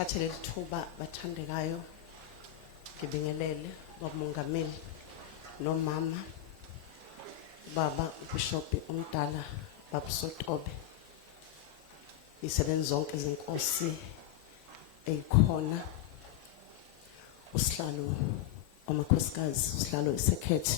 ngithathele lithuba bathandekayo ngibingelele bamongameli nomama baba uBishop umdala babusotobe isebenzi zonke izinkosi eyikhona usihlalo amakhosikazi usihlalo isekhethe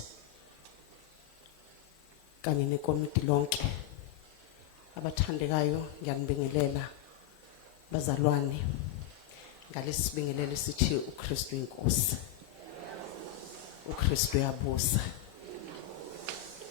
kanye nekomiti lonke abathandekayo ngiyanibingelela bazalwane ngalesibingelele sithi uKristu inkosi uKristu uyabusa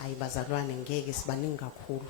ayi bazalwane ngeke sibaningi kakhulu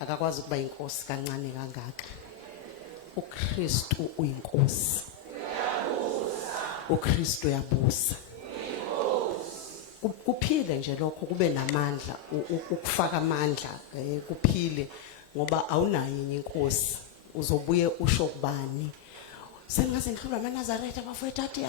akakwazi ukuba inkosi kancane kangaka uKristu uyinkosi uyabusa uKristu uyabusa kuphile nje lokho kube namandla ukufaka amandla kuphile ngoba awunayo enye inkosi uzobuye usho kubani sengaze ngihlulwa amaNazaretha bafowethu athi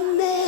amen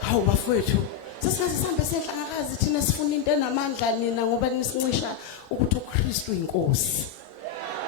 hawu bafowethu sesiyazi sihambe senhlangakazi thina sifuna into enamandla nina ngoba nisincisha ukuthi uKristu inkosi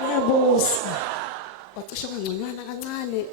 uyabusa bacishe kwangconywana kancane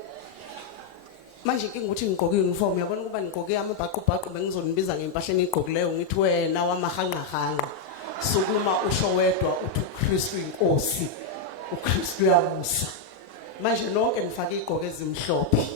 manje inkinga ukuthi ngigqoke uniform uyabona ukuba ngigqoke amabhaqubhaqu bengizonibiza ngempahla enigqokileyo ngithi wena wamahanqahanqa sokuma usho wedwa uthi uKristu inkosi uKristu uyabusa manje nonke nifake igqoko ezimhlophe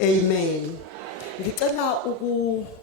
amen ngicela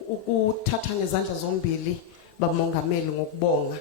ukuthatha ngezandla zombili bamongameli ngokubonga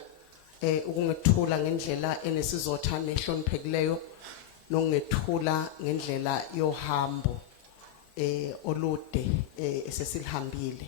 ukungethula ngendlela enesizotha nehloniphekileyo nokungethula ngendlela yohambo olude esesilihambile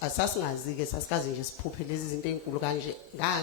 asasingazi ke sasikazi nje siphuphe lezi zinto ezinkulu kanje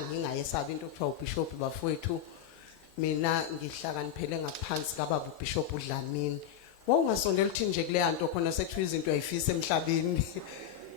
ngingayesabi into okuthiwa uBishop bafowethu mina ngihlakaniphele ngaphansi kababa uBishop uDlamini wawungasondela uthi nje kule yanto khona sekuthiwa izinto uyayifisa emhlabeni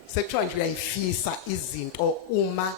sekuthiwa nje uyayifisa izinto uma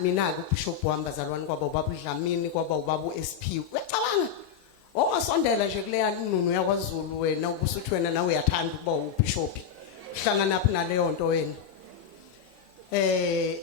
mina ke uBishop wami bazalwane kwaba ubaba uDlamini kwaba ubaba uSP uyacabanga ongasondela nje kule yanunu yakwaZulu wena ubusuthi wena nawe uyathanda ukuba uBishop hlangana naphi naleyo nto wena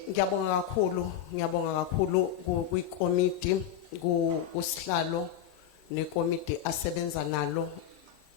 ngiyabonga kakhulu kwikomiti kusihlalo nekomiti asebenza nalo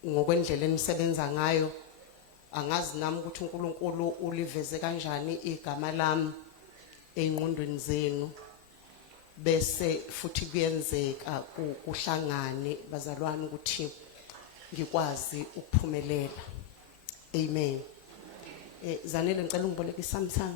ngokwendlela enisebenza ngayo angazi nami ukuthi uNkulunkulu uliveze kanjani igama lami engqondweni zenu bese futhi kuyenzeka kuhlangane bazalwane ukuthi ngikwazi ukuphumelela amen zanele ngicela ungiboleke isamsang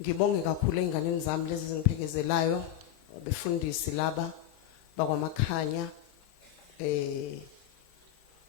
ngibonge kakhulu einganeni zami lezi zingiphekezelayo befundisi laba bakwamakhanya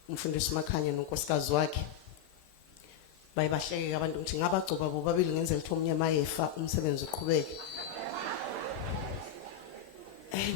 umfundisi uMakhanya nonkosikazi wakhe bayibahleke abantu ukuthi ngabagcoba bobabili ngenze litho omnye mayefa umsebenzi uqhubeke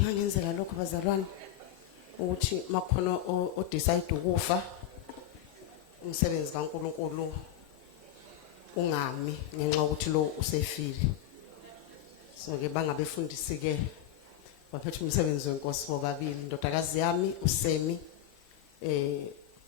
ngangenzela lokho bazalwane ukuthi makhona odecide ukufa umsebenzi kaNkuluNkulu ungami ngenxa ukuthi lo usefile so ke bangabefundisi ke baphethe umsebenzi wenkosi bobabili indodakazi yami uSemi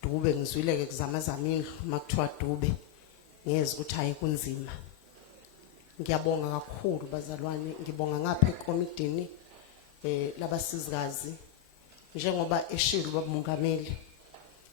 Dube ngizwile ke kuzamazamini makuthiwa Dube ngeze ukuthi hayi kunzima ngiyabonga kakhulu bazalwane ngibonga ngapha ekomidini labasizikazi njengoba eshilo babumongameli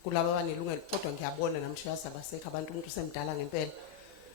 kulabo abanelungelo kodwa ngiyabona namhla yasabasekho abantu umuntu semdala ngempela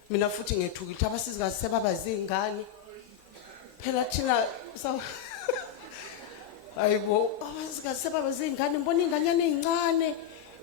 mina futhi ngethuka ukuthi abasizikazi sebabazingane phela thina hayibo abasizikazi sebabazingane ngibona inganyane ezincane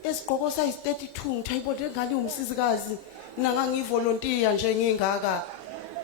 esigqoko sayi 32 ngithi hayibo ngale umsizikazi nanga ngivolunteer nje ngingaka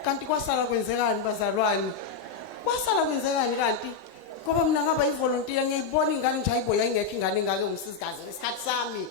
kanti kwasala kwenzekani bazalwane kwasala kwenzekani kanti ngoba mina ngaba ivolunteer ngiyibona ingane nje hayibo yayingekho ingane engake umsizikazi ngesikhathi sami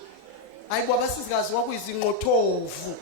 hayibo abasizikazi kwakuyizinqothovu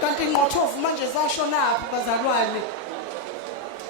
kanti inqothovu manje zasho laphi bazalwane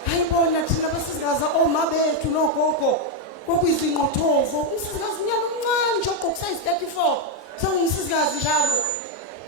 hayibona thina abasizikazi oma bethu nogogo kwakuyizinqothovu umsizikazi unyana omncane nje ogqoka size 34 sengumsizikazi njalo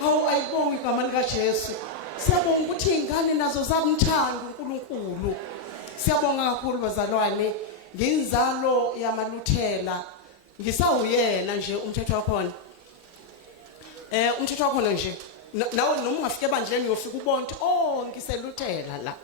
hawu ayibonga igama lika Jesu siyabonga ukuthi ingane nazo zabumthanda uNkulunkulu siyabonga kakhulu bazalwane nginzalo yamaluthela ngisawuyena nje umthetho wakhona umthetho wakhona nje nawe noma ungafike ebandleni uyofika ubona ukuthi ngiseluthela la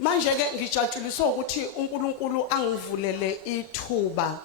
Manje ke ngijatshuliswa ukuthi uNkulunkulu angivulele ithuba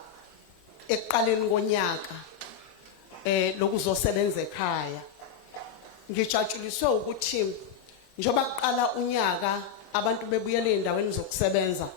ekuqaleni konyaka lokuzosebenza ekhaya. Ngijatshuliswe ukuthi njoba kuqala unyaka abantu bebuyele endaweni zokusebenza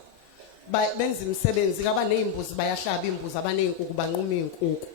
benza imisebenzi kabanezimbuzi bayahlaba imbuzi abanezinkukhu banquma izinkukhu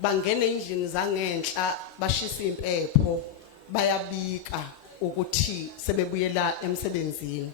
bangene endlini zangenhla bashisa impepho bayabika ukuthi sebebuyela emsebenzini.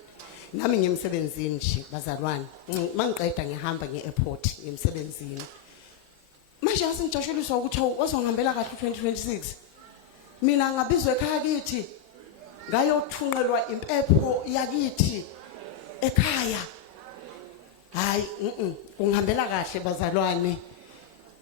Nami ngiyemsebenzini nje bazalwane mangiqeda ngihamba ngeairport ngemsebenzini. Manje asingijashuliswa ukuthi wazongihambela kahle 2026 mina ngabizwe ekhaya kithi ngayothunqelwa impepho yakithi ekhaya. Hayi ungihambela kahle bazalwane.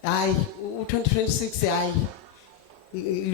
Hayi u2026 hayi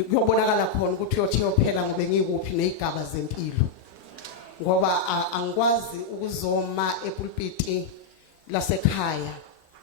kuyobonakala khona ukuthi uyophela ngobe ngikuphi nezigaba zempilo. Ngoba angikwazi ukuzoma epulpiti lasekhaya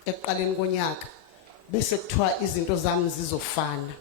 ekuqaleni konyaka bese kuthiwa izinto zami zizofana.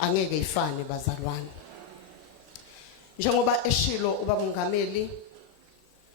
Angeke ifane bazalwane. Njengoba eshilo ubaba uMongameli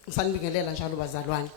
ngisanibingelela njalo bazalwane.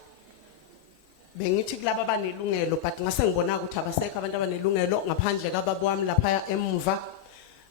Bengithi kulabo abanelungelo but ngase ngibona ukuthi abasekho abantu abanelungelo ngaphandle kababa wami lapha emuva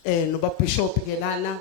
noba Bishop Kelana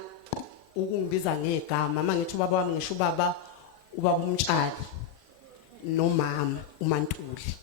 ukungibiza ngegama mangithi ubaba wami ngisho ubaba uMtshali nomama uMantuli.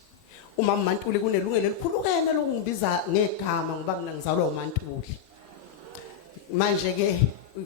Umama uMantuli kunelungelo elikhulukene lokungibiza ngegama ngoba mina ngizalwa uMantuli. Manje ke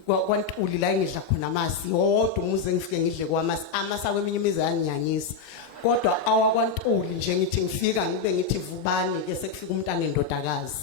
kwaNtuli la engidla khona amasi yodwa umuze ngifike ngidle kwamasi amasa kweminye imizi yanyanyisa. Kodwa awakwaNtuli nje ngithi ngifika ngibe ngithi vubani ke sekufika umntana endodakazi.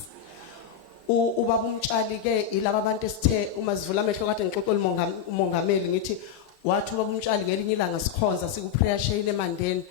Ubaba uMtshali ke ilaba abantu esithe uma sivula amehlo kade ngixoxela uMongameli ngithi wathi ubaba uMtshali ngelinye ilanga sikhonza siku prayer chain eMandeni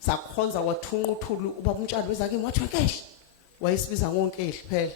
sakhonza wathunqa uthulu ubaba uMtshali weza kimi wathi wenkehle wayesibiza ngonkehle phela.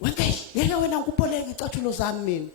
Wenkehle yeke wena ngikuboleka icathulo zami mina.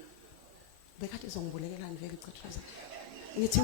Bekade ezongibolekelani vele icathulo zami. Ngithi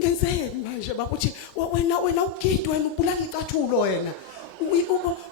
ngenzeni manje bakuthi wena ugidi wena ubulala icathulo wena.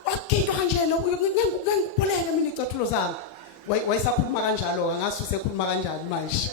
Wakidwa kanjena ngikuboleke mina icathulo zami. Wayesakhuluma kanjalo angase usekhuluma kanjani manje.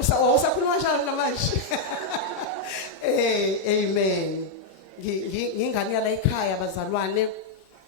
Usakhuluma kanjalo namanje. Amen. Ngingani yala ekhaya bazalwane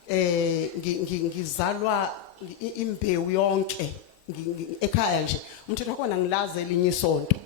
ngizalwa imbewu yonke ekhaya nje. Umthetho wakhona ngilazi elinye isonto.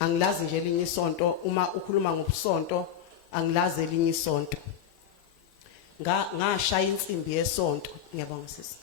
Angilazi nje elinye isonto uma ukhuluma ngobusonto angilazi elinye isonto. Ngashaya insimbi yesonto ngiyabonga sisi.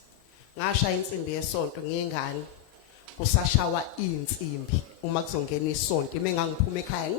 Ngashaya insimbi yesonto ngingani kusashawa insimbi uma kuzongena isonto mengangiphuma ekhaya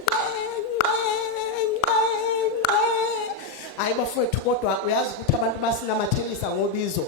hayi bafowethu kodwa uyazi ukuthi abantu basinamathelisa ngobizo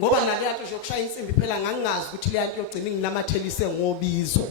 ngoba naleyanto nje yokushaya insimbi phela ngangingazi ukuthi leyanto yogcina nginamathelise ngobizo.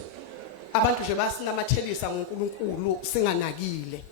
Abantu nje basinamathelisa ngoNkulunkulu singanakile.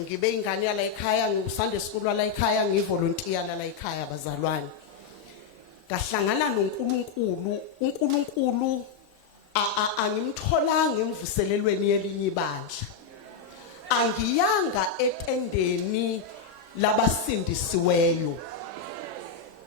Ngibe ingane yala ekhaya ngikusande school la ekhaya ngivolunteer la ekhaya bazalwane. Ngahlangana noNkulunkulu, uNkulunkulu angimtholanga emvuselelweni yelinye ibandla. Angiyanga etendeni labasindisiweyo.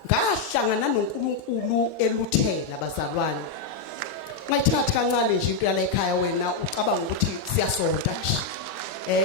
Ngahlangana noNkulunkulu eluthela bazalwane. Ngayithatha kancane nje into yala ekhaya wena ucabanga ukuthi siyasonta nje.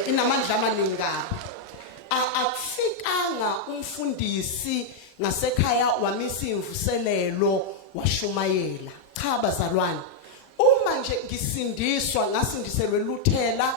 Inamandla amaningi. Akufikanga umfundisi ngasekhaya wamisa imvuselelo washumayela. Cha bazalwane. Uma nje ngisindiswa ngasindiselwe luthela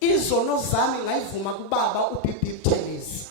izono zami ngayivuma kubaba uBB Mthelezi.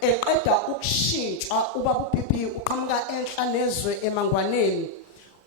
Eqeda ukushintsha ubaba uBB uqhamuka enhla nezwe eMangwaneni.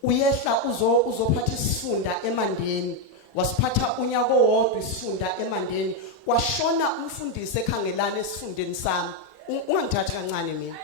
Uyehla uzophatha isifunda eMandeni. Wasiphatha unyaka owodwa isifunda eMandeni. Kwashona umfundisi ekhangelana esifundeni sami. Ungangithathi kancane mina.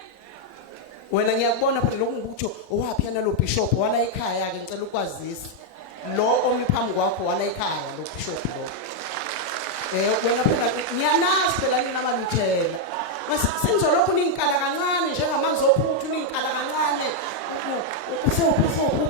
Wena ngiyakubona phela lokhu ngikuthi owapi yana lo bishop wala ekhaya ke ngicela ukwazisa. Lo omiphambi kwakho wala ekhaya lo bishop lo. Wena phela ngiyanazi phela nina abaluthela. Senzo lokhu ninkala kancane njengamanzi ophuthu ninkala kancane.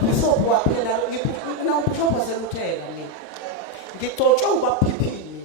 Ubishop waphela ngifuna ubishop waseluthela mina. Ngixoxa ubaphiphini.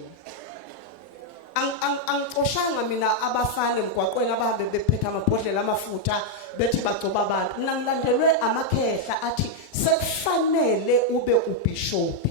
Angixoshanga mina abafana emgwaqweni abahambe bephethe amabhodlela amafutha bethi bagcoba abantu. Mina ngilandelwe amakhehla athi sekufanele ube ubishop.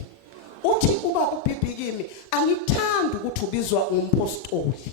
uthi uba uBhibhikimi angithandi ukuthi ubizwa umpostoli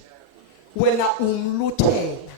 wena umluthela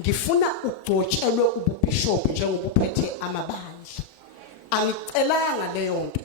ngifuna ugcotshelwe ububishop njengoba uphethe amabandla angicelanga leyo nto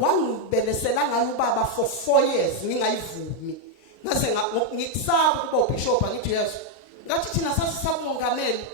wangibelesela ngayo ubaba for 4 years ngingayivumi ngase ngikusaba ukuba ubishop angithi Yesu ngathi thina sasisabongameli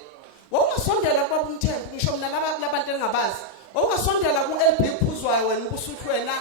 wawungasondela kwa umthembu ngisho mina labantu engabazi wawungasondela ku LB Phuzwayo wena ubusuthwena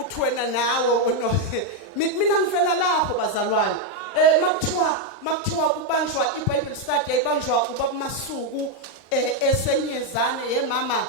uthwena nawo mina ngifela lapho bazalwane makuthiwa kubanjwa iBible study yayibanjwa ubaba Masuku esenyezane yemama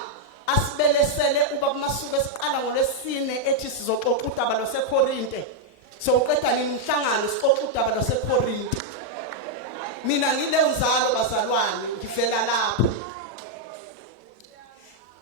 asibelesele ubaba Masuku esiqala ngolesine ethi sizoxoxa udaba lwaseKorinte soqeda nimhlangano sixoxa udaba lwaseKorinte mina ngile uzalo bazalwane ngifela lapho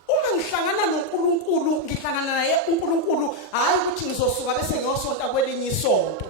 uma ngihlangana noNkulunkulu ngihlangana naye uNkulunkulu hayi ukuthi ngizosuka bese ngiyosonta kwelinye isonto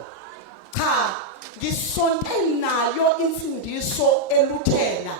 cha ngisonte nayo imfundiso eluthela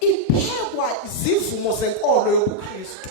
iphekwa izivumo zenkolo yobuKristu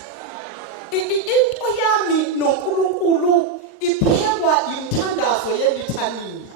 into yami noNkulunkulu iphekwa imthandazo yelithaniya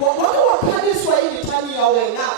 wonke wakhaliswa ilithaniya wena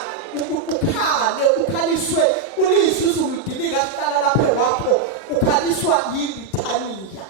ukhaliswe ulizizulu dilika hlala lapho wakho ukhaliswa yilithaniya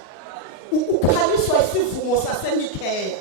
ukhaliswa isivumo saseNikeya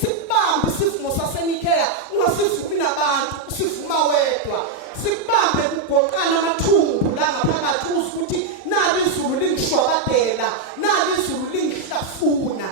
sikubambe isivumo saseNikeya ungasivumi nabantu usivuma wedwa sikubambe kugoqana amathumbu la ngaphakathi ukuthi nali izulu lingishwabadela nali izulu lingihlafuna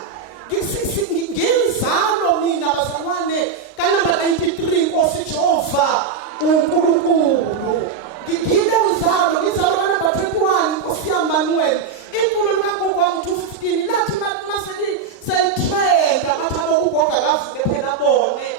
ngizalo mina bazalwane kanamba 93 Nkosi Jehova uNkulunkulu ngigile uzalo ngizalo namba 21 Nkosi yaManuel inkulu lakho kwam 215 lathi maseli sentrenda mathabo ugoga kavuke phela bone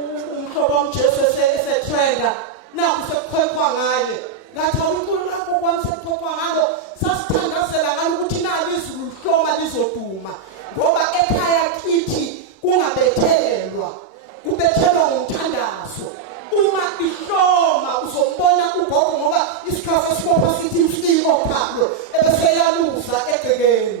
umhlobo wamJesu esetrenda naku sekukhwekwa ngaye ngathi uNkulunkulu lakho kwam sekukhwekwa ngalo sasithandazela ngalo ukuthi nali izulu lihloma lizoduma ngoba ekhaya kithi kungabethelwa kubethelwa ngomthandazo uma ihloma uzombona ugogo ngoba isikhafu sibopha sithi mfiko phalo ebeseyaluza egcekeni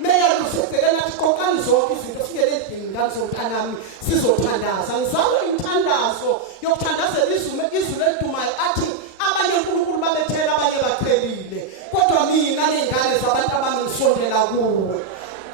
meyaluza egcekeni athi qoqani zonke izinto singele endlini ngazomntanami sizothandaza ngizalo inthandazo yokuthandazela izulu edumayo athi abanye uNkulunkulu babethela abanye baqhelile kodwa mina nengane zabantu abangisondela kuwe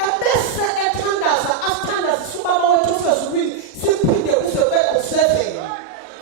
ebese ethandaza asithandaza ubaba wethu usezulwini siphinde kuze kube 7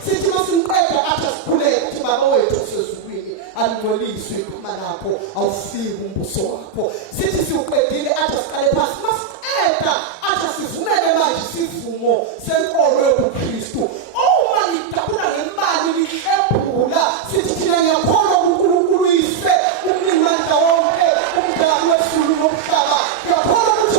sithi masimqeda athi sikhuleke ukuthi baba wethu usezulwini alingcoliswe igama lakho awufiki umbuso wakho sithi siuqedile athi siqale phansi masiqeda athi sivumele manje isivumo senkolo yobuKristu uma lidabula ngembali lihlebhula sithi thina ngiyakholwa kuNkulunkulu ise umninimandla wonke umdali wezulu nomhlaba ngiyakholwa ukuthi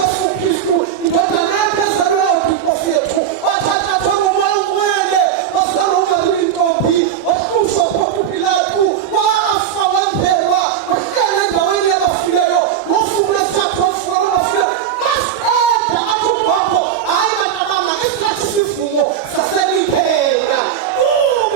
uJesu Kristu indodana yaphezulu Nkosi yethu wathatha ngomoya ongcwele wazalwa umarintombi wahlushwa phambi Pilato wafa wamphekwa wahlala endaweni yabafileyo ngosuku lwesithathu wavuka kwabafileyo maseda athi ugogo hayi matabama isikhathi sivumo saseNikeya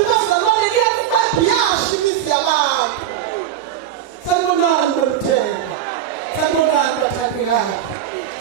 bazalwane liyakubabhiyasha imizi yabantu sanibonani bemthemba sanibonani bathandekayo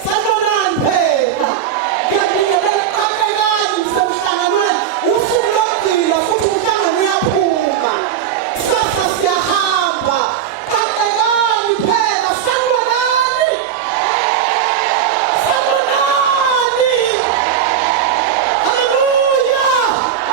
sanibonani phela ngiyabingelela qaqekani msemhlanganweni usuku lokugcina futhi umhlangano uyaphuma sasa siyahamba qaqekani phela sanibonani haleluya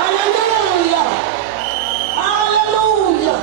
haleluya haleluya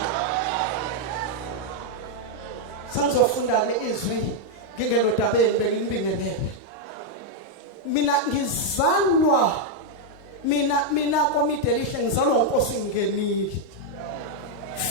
sanizofunda izwi ngingenodabeni bengibingelele mina ngizalwa mina komidelihle ngizalwa uNkosi ngenile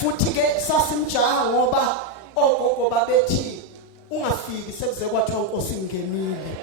futhi ke sasimjaha ngoba ogogo babethi ungafiki sekuze kwathiwa uNkosi ngenile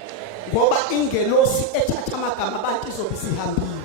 ngoba ingelosi ethatha amagama abantu izobe sihambile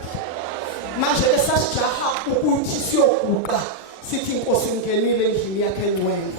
manje besasijaha ukuthi siyoguqa sithi iNkosi ngenile endlini yakhe engcwele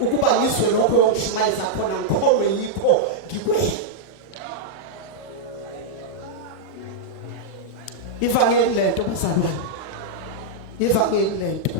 ukuba yizwe lokho yongishumayeza khona ngikholwe yikho ngikwe ivangeli lento bazalwane ivangeli lento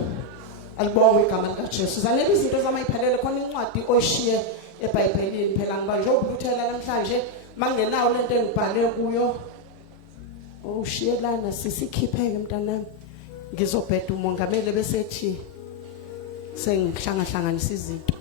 alibonge igama likaJesu zanele izinto zamayiphelele khona incwadi oyishiye eBhayibhelini phela ngibanje ukuluthela namhlanje mangenawo lento engibhale kuyo ushiyelana sisikhipheke mntanami ngizobheda umongameli besethi sengihlangahlanganisa izinto.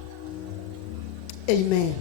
Amen.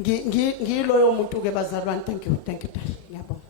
Ngiloyo muntu ke bazalwane, thank you Dad, ngiyabonga.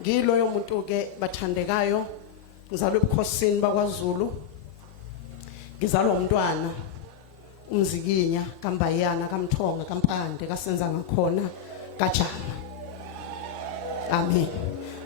Ngiloyo muntu ke bathandekayo, ngizalwe ebukhosini bakwaZulu. Ngizalwa umntwana umzikinya kaMbayana kaMthonga kaMpande kaSenza ngakhona kaJama. Amen.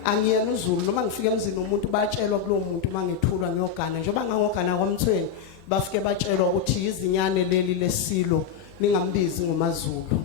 Angiyena uZulu noma ngifike emzini umuntu bayatshelwa kulowo muntu mangethulwa ngiyogana njengoba ngangogana kwaMthweni bafike batshelwa ukuthi izinyane leli lesilo ningambizi ngomaZulu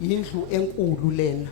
indlu enkulu lena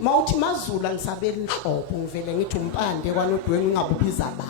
mawuthi maZulu angisabeli inhlopho ngivele ngithi uMpande kwanodweni ngingabubiza ba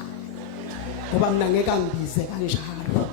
ngoba mina ngeke angibize kanjalo.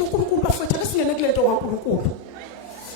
uNkulunkulu bafethu asingene kulento kaNkulunkulu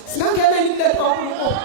singangena kulento kaNkulunkulu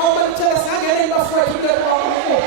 awuba uthela singangena bafethu kulento kaNkulunkulu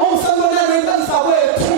awusanonana inhlanza kwethu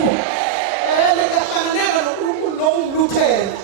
ngiyahlanganeka noNkulunkulu noma umluthela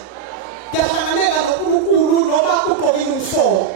ngiyahlanganeka noNkulunkulu noma ugqokile umsoco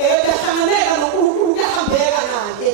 ngiyahlanganeka noNkulunkulu kuyahambeka naye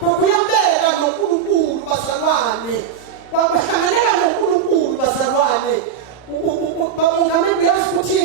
kuyambeka noNkulunkulu bazalwane kwahlanganeka noNkulunkulu bazalwane. Umongameli uyazi ukuthi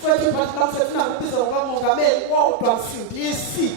futhi bafuna ukubiza umongameli kodwa mfundisi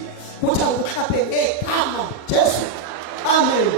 ukuthi angihlaphe ngegama Jesu. Amen.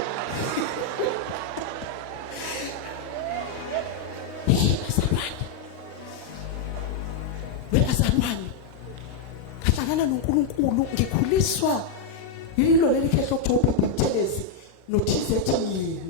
Bazalwane kahlangana noNkulunkulu ngikhuliswa yilo leli khehlo October Buthelezi noThize ethi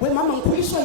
we mama ngikhuliswa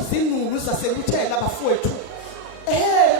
izinunu zaseluthela bafowethu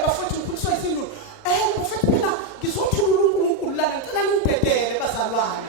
bafowethu ngikhuliswa izinunu bafowethu phela ngizothula uNkulunkulu lana ngicela ngidedele bazalwane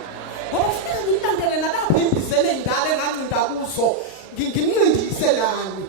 ngoba ufika ngintandele nalapho imbizele indala engancinda kuzo ngimncindise nani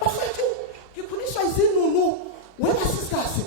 bafowethu ngikhuliswa izinunu wena sisikazi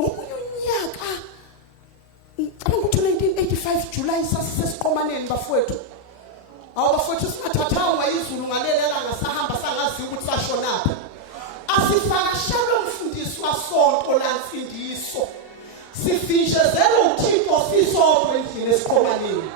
ngomnyaka ngicabanga ukuthi 1985 July sasisesiqomaneni bafowethu. Awafuthu singathathanga izulu ngalelela ngasahamba sangazi ukuthi sashonaphi. Asifakashela umfundisi wasonto lansindiso. Sifishezela uThixo sisodwa endlini esiqomaneni.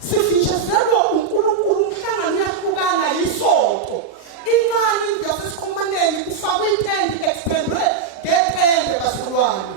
Sifishezela uNkulunkulu umhlangano yahlukana yisonto. Incane ngasesiqomaneni kufakwe intende extendwe ngepende bazalwane.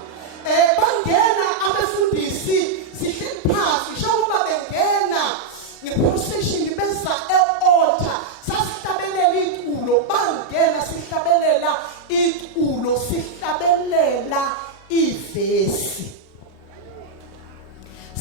Bangena abefundisi sihleli phansi njengoba bengena ngeprocession beza e-altar sasihlabelela iculo bangena sihlabelela iculo sihlabelela ivesi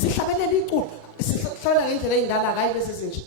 sihlabelela iculo sihlabelela ngendlela endala akayi bese nje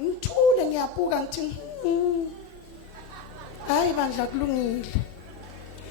ngithule ngiyabuka ngithi hayi bandla kulungile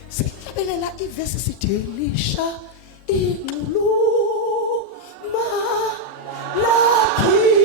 sihlabelela ivesi sidelisha inxuluma lakhi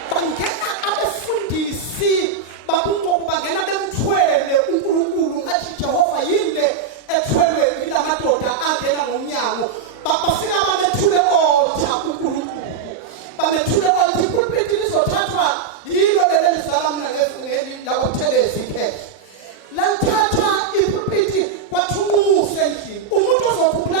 Lanthatha ipulpiti kwathumuse endlini umuntu ozokhuphula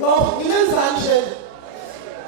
Yo, nginenzani nje?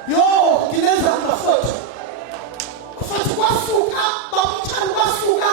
Yo, nginenzani bafowethu? Bafowethu kwasuka, bamthanda kwasuka.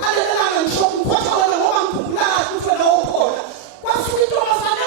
Kalelela ngisho umfowethu wena ngoba ngikhumbula umfana okhona. Kwasuka intombazane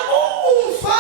umfa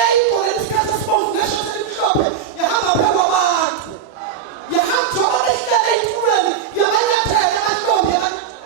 eyibona isikhathi esibomvu ngesho selimhlophe yahamba phezu kwabantu. Yahamba jobona ihlele ey'tulweni yabanyathela amantombi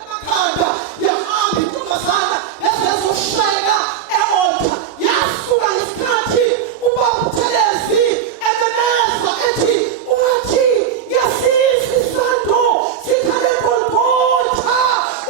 emakhanda. Yahamba intombazana ezezoshayeka e-altar. Yasuka ngesikhathi ubaba uThelezi emeneza ethi ungathi yasisi isando sikhale Golgotha.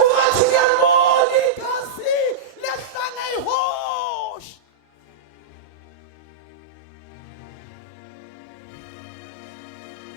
Ungathi ngiyabona igazi lehlanga ihosha.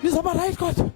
Nizoba right kodwa.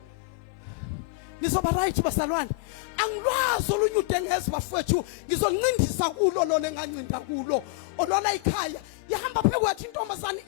Nizoba right bazalwane. Angilwazi olunye udengezi bafowethu ngizolincindisa kulo lona engancinda kulo olona ikhaya yahamba phezu kwathi intombazane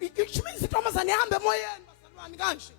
ichimisa intombazane ihamba emoyeni bazalwane kanje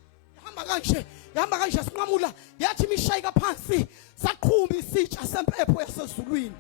yahamba kanje sinqamula yathi imishayika phansi saqhuma isitsha sempepho yasezulwini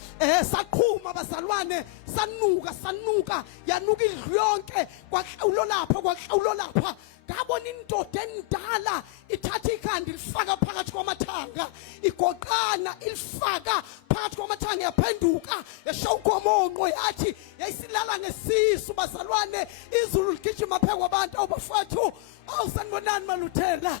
saqhuma bazalwane sanuka yanuka indlu yonke kwahlawulo lapha ngabona indoda endala ithatha ikhandi lifaka phakathi kwamathanga igoqana ilifaka phakathi kwamathanga yaphenduka yashawa ugomonqo yathi yayisilala ngesisu bazalwane izulu ligijima phezu kwabantu awubafowethu awusanibonani maluthela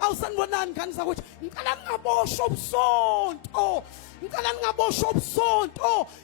awusanibonani ngani zakuthi ngicela ningaboshwa ubusonto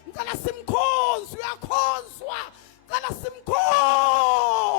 ngicela simkhonze uyakhonzwa ngicela simkhonze.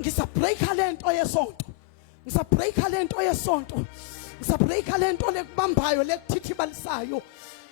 Ngisabreaka lento lento lekubambayo lekuthithibalisayo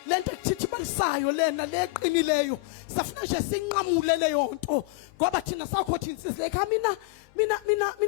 lento ekuthithibalisayo lena leqinileyo safuna nje sinqamule leyo nto ngoba thina sakhothi insizeka mina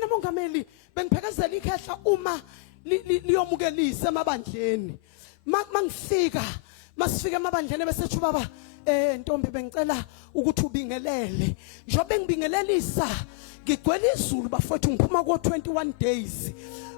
mongameli bengiphekezela ikhehla uma liyomukelisa emabandleni masifika emabandleni bese thu baba ntombi bengicela ukuthi ubingelele njobe ngibingelelisa ngigcwele izulu bafowethu ngiphuma ko 21 days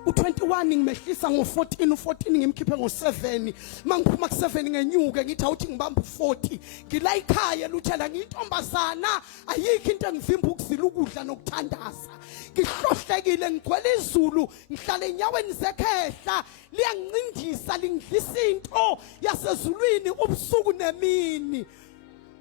u21 ngimehlisa ngo14 u14 ngimkhiphe ngo7 mangiphuma ku7 ngenyuke ngithi awuthi ngibamba u40 ngila ikhaya luthela ngiyintombazana ayikho into engivimba ukuzila ukudla nokuthandaza ngihlohlekile ngigcwele izulu ngihlala enyaweni zekhehla liyangincindisa lingidlisa into yasezulwini ubusuku nemini.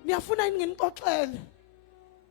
Niyafuna yini nginixoxele?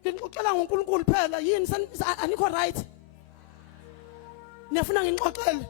Nginixoxela ngoNkulunkulu phela yini anikho right? Niyafuna nginixoxele?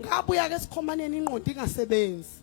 Ngabuya ke sikhomaneni ingqondo ingasebenzi.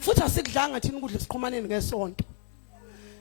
Futhi asikudlanga thina ukudla sikhomaneni ngesonto.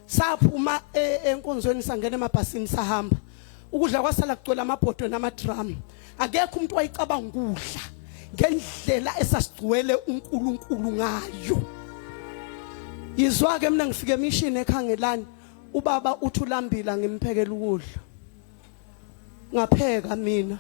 Saphuma enkonzweni sangena emabhasini sahamba. Ukudla kwasala kugcwele amabhodo namadrum. Akekho umuntu wayicabanga ukudla ngendlela esasigcwele uNkulunkulu ngayo. Yizwa ke mina ngifike emission ekhangelani ubaba uthi ulambila ngimphekela ukudla. Ngapheka mina.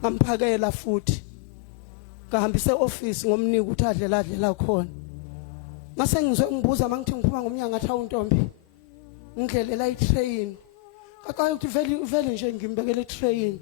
Ngamphakela futhi. Ngahambise office ngomnika uthi adlela khona. Mase ngizwe ngibuza mangithi ngiphuma ngomnyanga athi awuntombi. Ngidlelela itrain. Kakayo ukuthi vele nje ngimbekele itrain.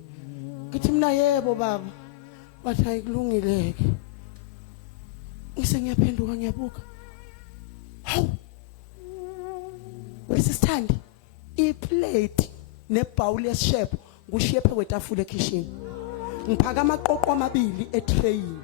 Ngithi mina yebo baba. Wathi ayikulungileke. Ngise ngiyaphenduka ngiyabuka. Haw. Wesithandi iplate nebhowl yeshepo ngushiye phe kwetafula ekitchen. Ngiphaka amaqoqo amabili etrain.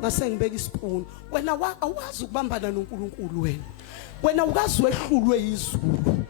Ngase ngibeka ispoon. Wena awazi ukubambana noNkulunkulu wena. Wena ukazi wehlulwe izulu.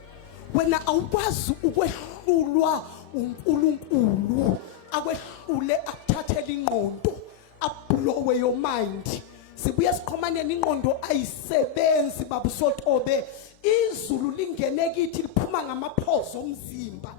Wena awukwazi ukwehlulwa uNkulunkulu. Akwehlule akuthathele ingqondo. Ablowe your mind. Sibuya sikhomaneni ingqondo ayisebenzi babusotobe. Izulu lingene kithi liphuma ngamaphozo omzimba.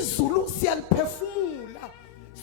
Izulu siyaliphefumula.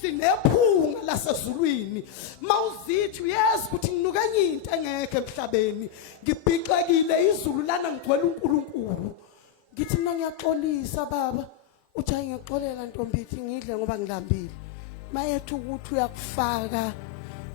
Sinephunga lasezulwini. Mawuzithi uyazi ukuthi nginuka enye into engeke emhlabeni. Ngibhixekile izulu lana ngigcwele uNkulunkulu. Ngithi mina ngiyaxolisa baba. Uthi hayi ngiyaxolela ntombithi ngidle ngoba ngilambile. Mayethu ukuthi uyakufaka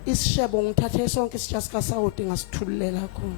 isishebo ngithathe sonke isijasika sawodi ngasithululela khona.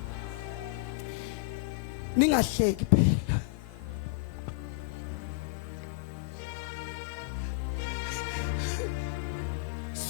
Ningahleki phela.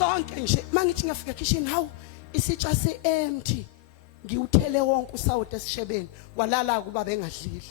sonke nje mangithi ngiyafika kitchen hawu isitsha se-empty ngiwuthele wonke usawude esishebeni walala kuba bengadlile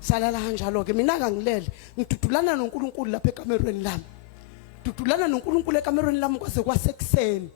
salala kanjalo ke mina ngangilele ngidudulana noNkulunkulu lapha ekamerweni lami dudulana noNkulunkulu ekamerweni lami kwaze kwasekuseni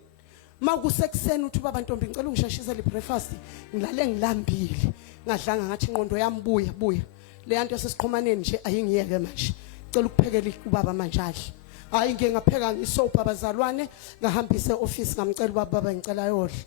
makusekuseni uthi baba Ntombi ngicela ungishashisele ibreakfast ngilale ngilambile ngadlanga ngathi ingqondo yami buya le yanto yasesiqhomaneni nje ayingiyeke manje ngicela ukuphekela ubaba manje adle hayi ngeke ngapheka ngisopa abazalwane ngahambise office ngamcela baba ngicela yodla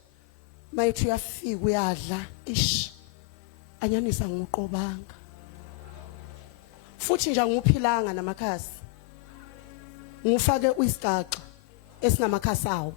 mayithi uyafika uyadla ish anyanisa nguqobanga futhi nje nguphilanga namakhasi ngufake uyisigaxa esinamakhasi awo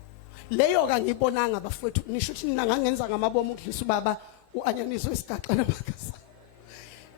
leyo ka ngibonanga bafowethu nisho ukuthi nina ngangenza ngamabomu ukudlisa ubaba uanyaniswe isigaxa namakhasi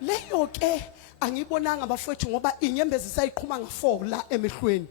leyo ke angibonanga bafowethu ngoba inyembezi sayiqhuma nga4 la emehlweni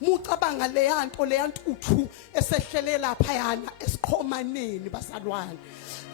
mucabanga le yantuthu esehlele lapha yana esiqhomaneni basalwane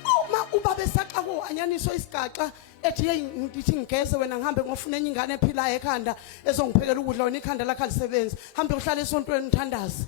uma ubaba esaqako anyaniswe isigaxa ethi hey ngithi ngigeze wena ngihambe ngofuna enye ingane ephilayo ekhanda ezongiphekela ukudla wena ikhanda lakhe alisebenzi hambe uhlala esontweni uthandaze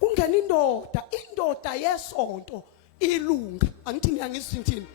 kungena indoda yesonto ilunga angithi ngiyangizithini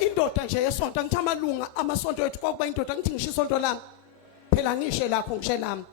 indoda nje yesonto angithi amalunga amasonto ethu kwakuba indoda angithi ngisho isonto lami phela ngishe lakho ngishe lami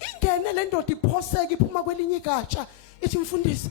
ingene le ndoda iphoseka iphuma kwelinye igatsha ithi mfundisi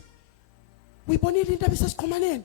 uyibonile into ebisesiqhomaneni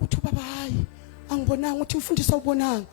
uthi baba hayi angibonanga uthi mfundisi awubonanga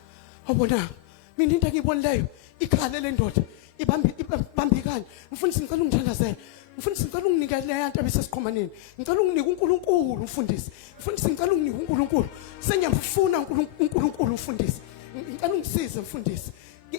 mina into engiyibonileyo ikhale le ndoda ibambikani mfundisi ngicela ungithandazele mfundisi ngicela unginike le yanto ebisesiqhomaneni ngicela unginike uNkulunkulu mfundisi ngicela unginike uNkulunkulu sengiyamfuna uNkulunkulu mfundisi ngicela ungisize mfundisi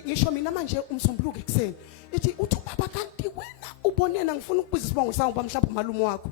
ngisho mina manje umsombuluko ekseni ithi uthi baba kanti wena ubonena ngifuna ukubuza isibongo sawo baba mhlawumbe umalume wakho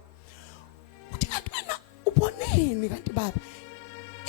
uthi kanti wena uboneni kanti baba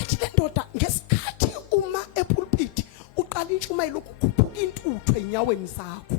ethi le ndoda ngesikhathi uma epulpit uqala intshumayelo ukukhuphuka intuthu enyaweni zakho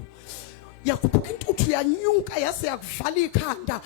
yakhuphuka intuthu yanyuka yase yakuvala ikhanda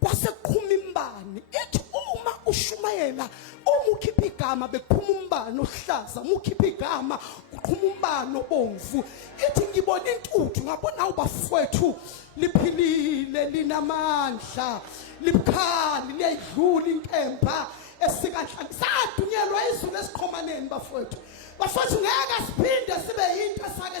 kwaseqhuma imbani ethi uma ushumayela umukhipha igama beqhuma umbani ohlaza umukhipha igama uqhuma umbani obomvu ethi ngibona intuthu ngabona ubafowethu liphilile linamandla libukhali liyadlula inkemba esikanhlanga sadunyelwa izulu esiqhomaneni bafowethu ngeke siphinde sibe yinto esake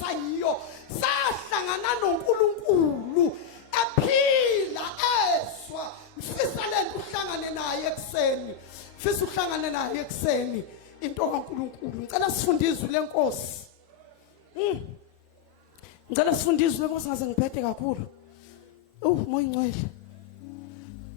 sayiyo sahlangana noNkulunkulu ephila eswa mfisa lento uhlangane naye ekseni into kaNkulunkulu ngicela sifundizwe lenkosi ngaze ngiphethe kakhulu moya ingcwele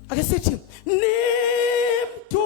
ake sithi nimtu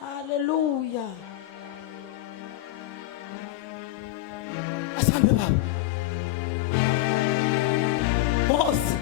Hallelujah. Asambe baba. Boss.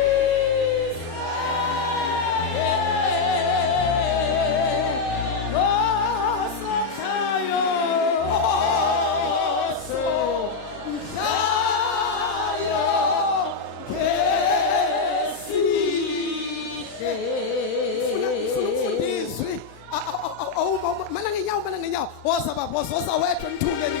Wosa baba, wosa wethu nithungeni.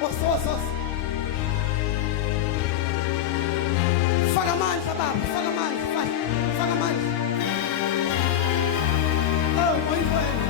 Wosa. Faka amandla baba, faka amandla. Oh, moyifweni.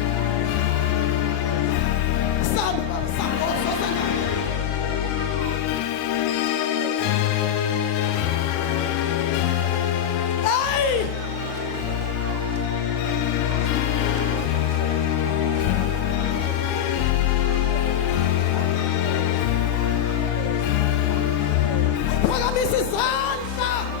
phakamise izandla.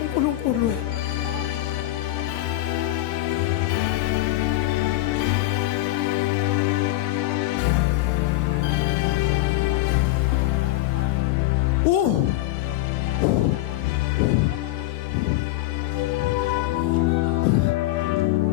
uNkulunkulu wena.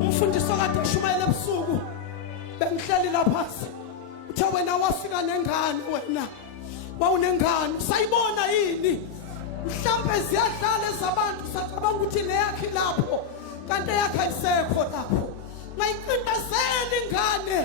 Umfundisi okade kushumayela ebusuku bengihleli lapha uthe wena wafika nengane wena wawunengane sayibona yini mhlambe ziyadlala ezabantu sacabanga ukuthi neyakhe lapho kanti eyakhe ayisekho lapho ngayiqindazela ingane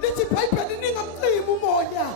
lithi iBhayibheli ningamcimi umoya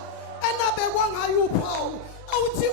enabe kwangayo uphawu awuthi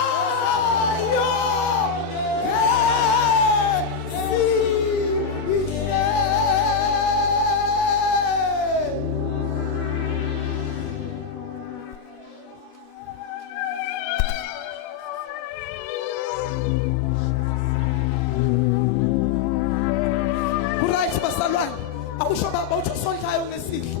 awusho baba uthi usondlayo ngesidlo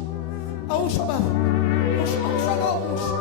awusho baba usho lo usho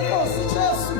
Nkosi Jesu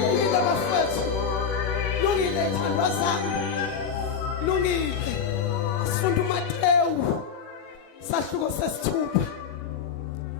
lungile bafethu lungile thandwa zami lungile sifunda uMateyu sahluko sesithupha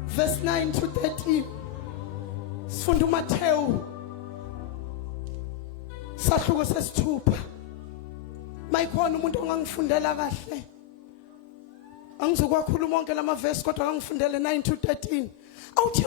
verse 9 to 13 sifunda uMateyu sahluko sesithupha mayikhona umuntu ongangifundela kahle angizokwakhuluma onke lama verse kodwa angifundele 9 to 13 awuthi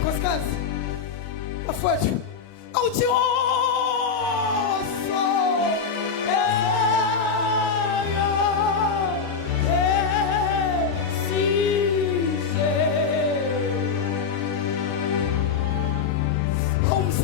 Nkosikazi afethu awuthi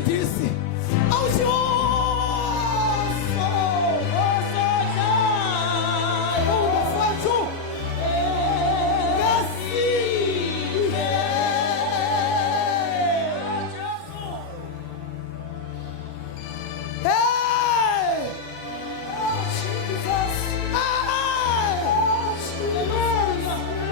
umsindisi awuthi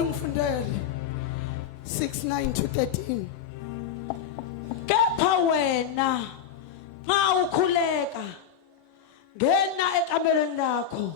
ungifundele 6:9-13. Kepha wena ma ukhuleka ngena ekamelweni lakho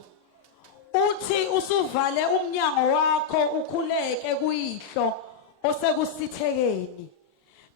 uthi usuvale umnyango wakho ukhuleke kuyihlo osekusithekeni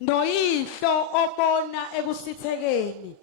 noyihlo obona ekusithekeni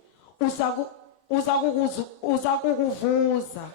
uzakukuvuza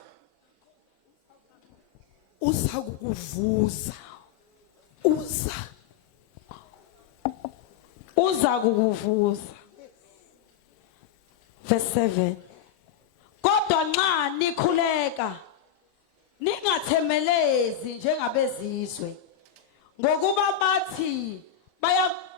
uza kukuvuza. Verse 7. Kodwa nxa nikhuleka ningathemelezi njengabezizwe ngokuba bathi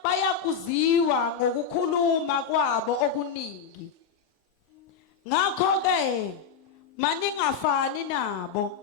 bayakuziwa ngokukhuluma kwabo okuningi. Ngakho ke maningafani nabo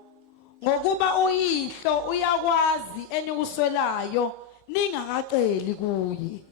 ngokuba uyihlo uyakwazi enikuswelayo ningakaceli kuye.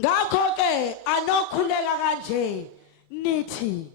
Ngakho ke anokhuleka kanje nithi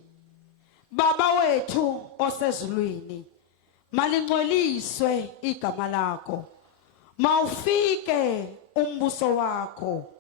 Baba wethu osezulwini malingcoliswe igama lakho mawufike umbuso wakho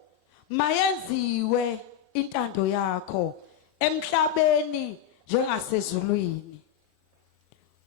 mayenziwe intando yakho emhlabeni njengasezulwini.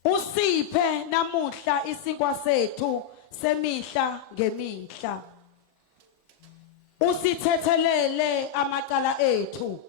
Usiphe namuhla isinkwa sethu semihla ngemihla. Usithethelele amacala ethu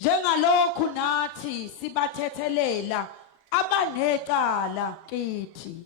njengalokhu nathi sibathethelela abanecala kithi.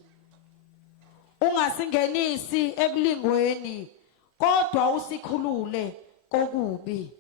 Ungasingenisi ekulingweni kodwa usikhulule kokubi.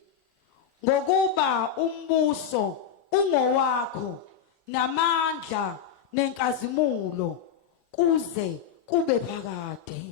Ngokuba umbuso ungowakho namandla nenkazimulo kuze kube phakade.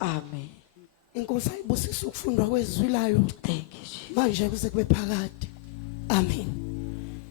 Amen. Inkosi ayibusise ukufundwa kwezwi layo. Thank you Jesus. Manje kuze kube phakade. Amen.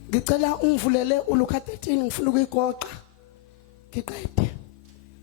Ngicela ungivulele uLuka 13 ngifuna ukuyigoqa. Ngiqede.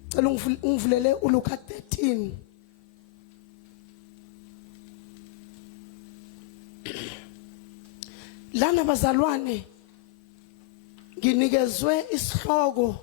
Ngicela ungivulele uLuka 13. Lana bazalwane nginikezwe isihloko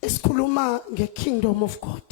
esikhuluma ngeKingdom of God.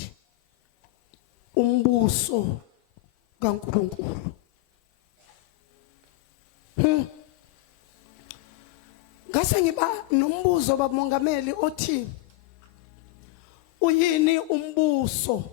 Umbuso kaNkulunkulu. Ngase ngiba nombuzo bamongameli othi uyini umbuso?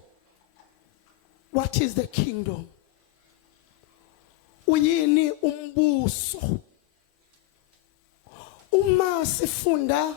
What is the kingdom? Uyini umbuso? Uma sifunda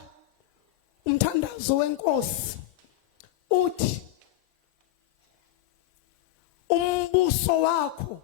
umthandazo wenkosi uthi umbuso wakho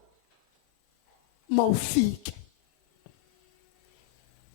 mawufike,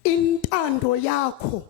intando yakho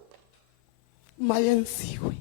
mayenziwe.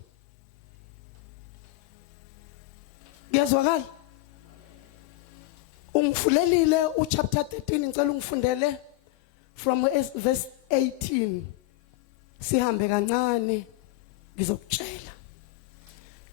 Ngiyazwakala? Ungifulelile uchapter 13 ngicela ungifundele from verse 18. Sihambe kancane ngizokutshela.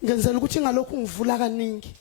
Ngenzela ukuthi ngalokho ngivula kaningi.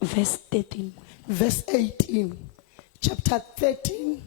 Verse 13. Verse 18. Chapter 13.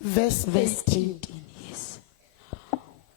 Verse 18. Yes.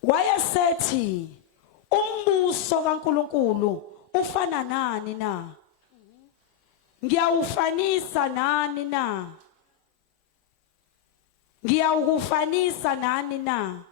Wayesethi umbuso kaNkulunkulu ufana nani na? Ngiyawufanisa nani na? Ngiyawukufanisa nani na?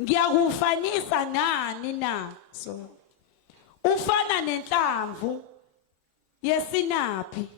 Ngiyakufanisa nani na? So ufana nenhlamvu yesinapi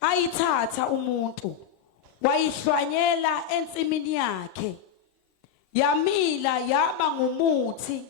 ayithatha umuntu wayihlwanyela ensimini yakhe yamila yaba ngumuthi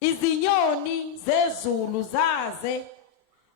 izinyoni zezulu zaze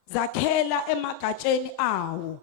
zakhela emagatsheni awo.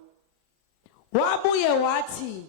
Wabuye wathi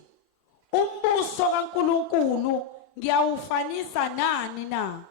umbuso kaNkulunkulu ngiyawufanisa nani na?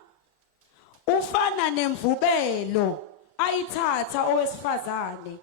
Ufana nemvubelo ayithatha owesifazane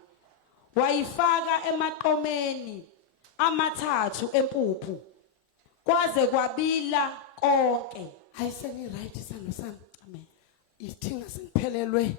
wayifaka emaqomeni amathathu empuphu kwaze kwabila konke. Ayiseni right sano sami. Amen. Ithinga sengiphelelwe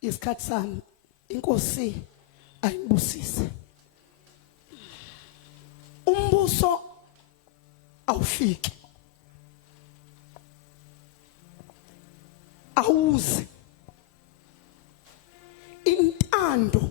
isikhathi sami. Inkosi ayibusise. Umbuso awufiki. Awuze. Intando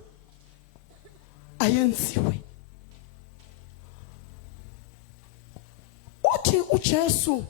ayenziwe. Uthi uJesu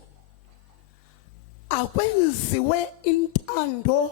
akwenziwe intando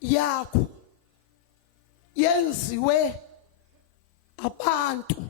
yakho yenziwe abantu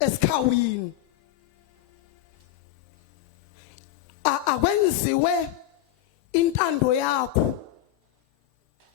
esikhawini. Akwenziwe intando yakho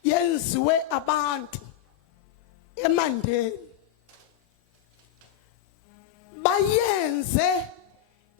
yenziwe abantu emandeni. Bayenze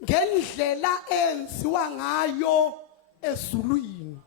ngendlela enziwa ngayo ezulwini.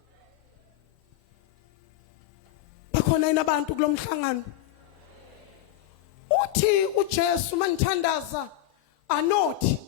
Bakhona yini abantu kulomhlangano? Uthi uJesu manithandaza anothi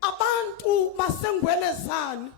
abantu basengwelezane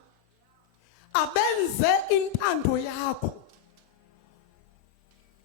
abenze intando yakho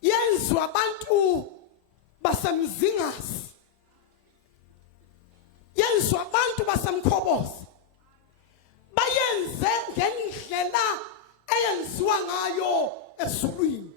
yenziwa abantu basemzingazi, yenziwa abantu basemkhobozi, bayenze ngendlela eyenziwa ngayo ezulwini.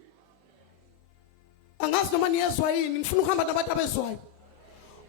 Angazi noma niyezwa yini, ngifuna ukuhamba nabantu abezwayo.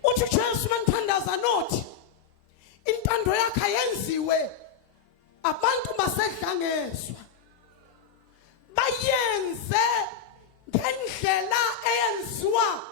Uthi uJesu manithandaza nothi intando yakhe yenziwe abantu basedlangezwa, bayenze ngendlela eyenziwa,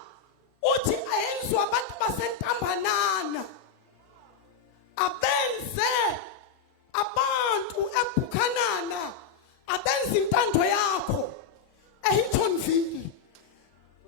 uthi ayenziwa abantu basentambanana, abenze abantu eBukhanana, abenze intando yakho eHiltonville,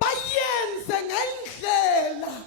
bayenze ngendlela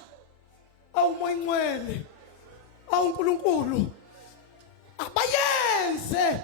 awumoyingcwele awuNkulunkulu abayenze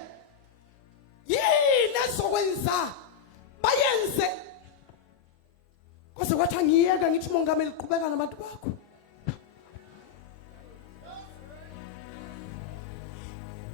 yini ezokwenza bayenze kwaze kwathi angiyeka ngithi mongameli qhubeka nabantu bakho.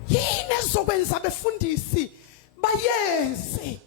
Yini ezokwenza befundisi bayenze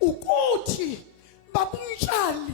ukuthi babumtshali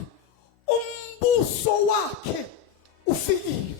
umbuso wakhe ufikile.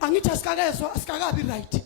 Angithi asikakezwa asikakabi right.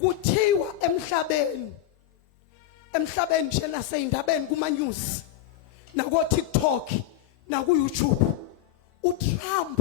Kuthiwa emhlabeni nje naseyindabeni kuma news nako TikTok na ku YouTube, uTrump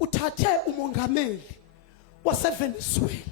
uthathe umongameli waseVenezuela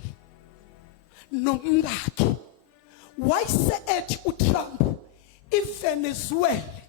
nomngakhe wayise ethi uTrump iVenezuela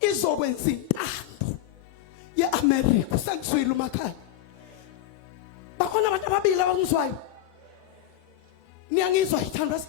izokwenza intando yeAmerica. Sengizwile umakhaya. Bakhona abantu ababili abangizwayo. Niyangizwa ithandwa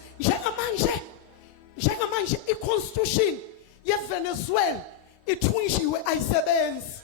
njengamanje iconstitution yeVenezuela ithunjiwe ayisebenzi.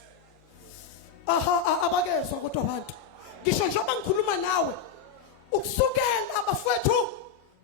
Abakezwa kodwa abantu. Ngisho njengoba ngikhuluma nawe ukusukela abafowethu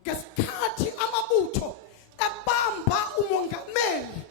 ngesikhathi amabutho ebamba umongameli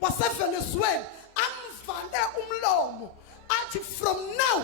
waseVenezuela amvale umlomo athi from now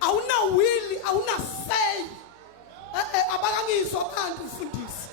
awuna will awuna say. Abakangizwa abantu mfundisi.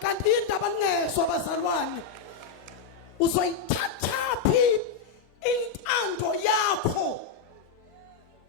Kanti indaba ningezwa bazalwane. Uzoyithathaphi intando yakho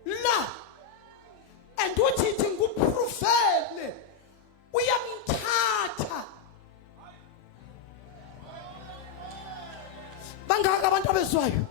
la and uthi ngikuprofele uyamthatha. Bangaka abantu abezwayo.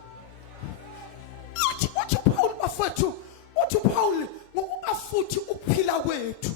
Uthi Paul bafethu, uthi Paul ngokuba futhi ukuphila kwethu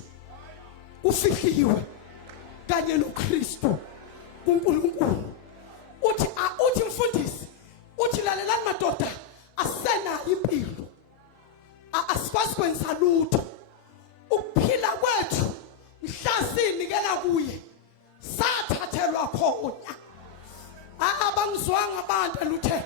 ufihliwe kanye noKristu kuNkulunkulu. Uthi mfundisi, uthi lalelani madoda, asena impilo. Asikwazi kwenza lutho. Ukuphila kwethu mhlasinikela kuye sathathelwa khona. Abangizwanga abantu luthe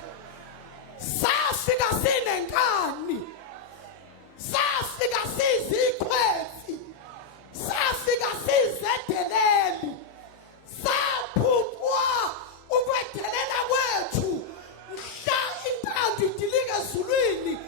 safika sinenkani safika sizikhwethi safika sizedeleli saphupwa ukwedelela kwethu mhla intando idilika ezulwini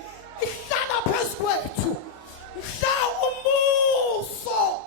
ihlala phezu kwethu mhla umuso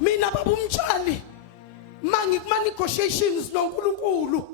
mina baba umtshali mangikuma negotiations noNkulunkulu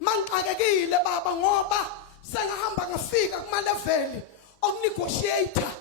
mangixakekile baba ngoba sengahamba ngafika kuma level okunegotiator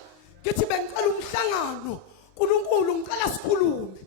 ngithi bengicela umhlangano uNkulunkulu ngicela sikhulume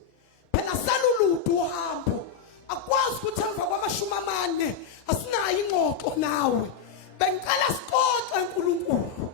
phela saluludu uhambo akwazi ukuthi emva kwamashumi amane asinayo ingxoxo nawe bengicela sixoxe uNkulunkulu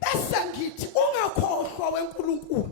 bese ngithi ungakhohlwa weNkulunkulu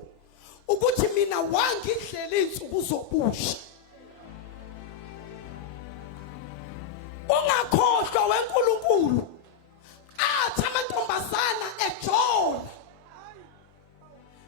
ukuthi mina wangihleli insuku zobusha ungakhohlwa weNkulunkulu athi amantombazana ejola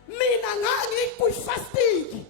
mina ngangikuyifasting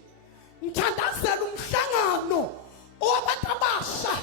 ngithandazela umhlangano owabantu abasha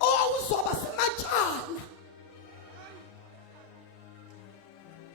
owawuzoba sematshana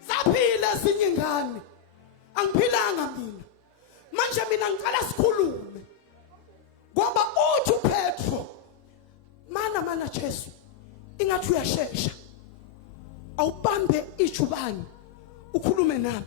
saphila ezinye ingane angiphilanga mina manje mina ngicela sikhulume ngoba uthi uPetro mana Jesu ingathi uyashesha awubambe ijubane ukhulume nami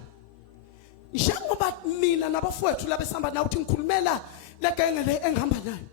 njengoba mina nabafowethu labesihamba nawe uthi ngikhulumela legenge le engihamba nayo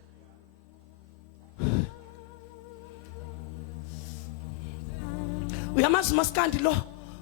uyamazi uMaskandi lo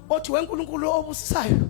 othi weNkulunkulu obusisayo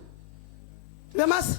uyamazi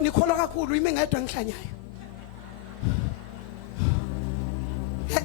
nikholwa kakhulu yimi ngedwa ngihlanyayo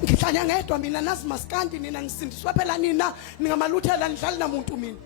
ngihlanya ngedwa mina nazi Maskandi nina ngisindiswa phela nina ningamaluthela nidlali namuntu mina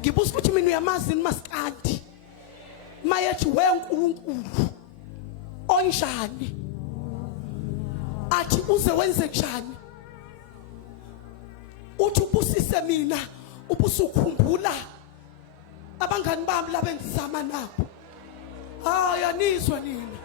ngibuza ukuthi mina uyamazi Maskandi mayethi weNkulunkulu onjani athi uze wenze njani uthi ubusise mina ubusukhumbula abangani bami labengizama nabo yanizwa nina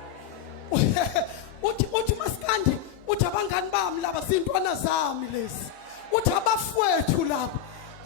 uthi Maskandi uthi abangani bami laba sintwana zami lezi uthi abafowethu laba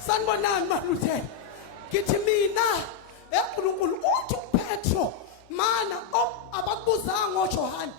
sanibonani maluthela ngithi mina eNkulunkulu uthi uPetro mana abakubuzanga ngoJohane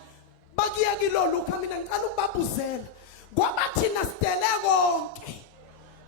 bakiya kiloluka mina ngicela ukubabuzela ngoba thina sidele konke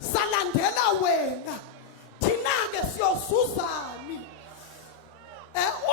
salandela wena thina ke siyozuzani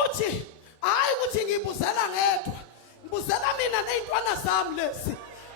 uthi hayi ukuthi ngibuzela ngedwa ngibuzela mina nezintwana zami lezi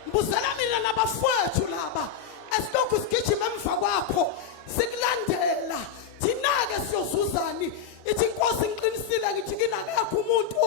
ngibuzela mina nabafowethu laba esilokhu sigijima emva kwakho sikulandela thina ke siyozuzani ithi inkosi ngiqinisile ngithi kinakekho umuntu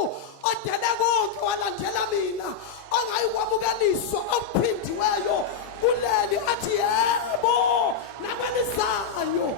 odele konke walandela mina ongayikwamukeliswa okuphindiweyo kuleli athi yebo nakwelisayo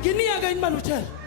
nginiyeke inimaluthela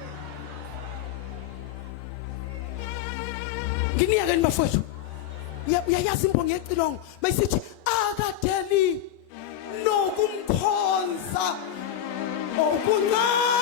nginiyeke inimafowethu uyayazi imbongi yecilongo mayisithi akadeli nokumkhonza okuncane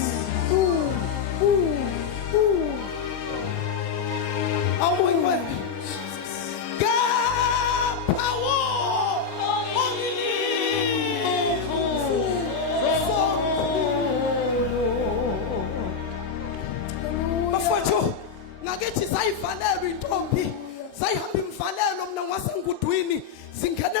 ngakithi sayivalelwa intombi sayihamba imvalelo mina ngwasengudwini singena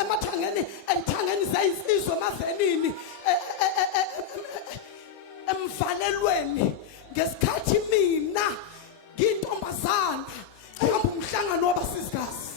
emathangeni emthangeni zayisizwe emavenini emvalelweni ngesikhathi mina ngintombazana ehamba umhlangano wabasizikazi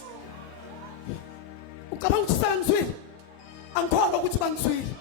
ucabanga ukuthi sangizwile angikholwa ukuthi bangizwile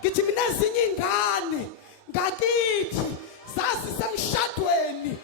ngithi mina ezinye ingane ngakithi zazisemshadweni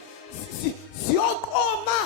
siyokoma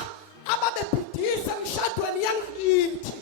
ababebhidisa emshadweni yangakithi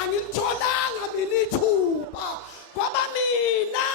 angilitholanga mina ithuba ngoba mina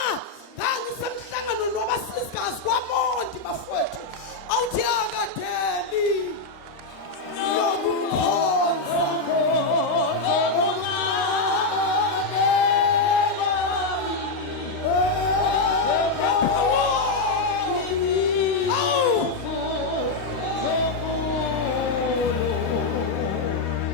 ngangisemhlangano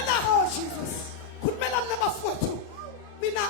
khulumela Oh Jesus. khulumela mina bafowethu mina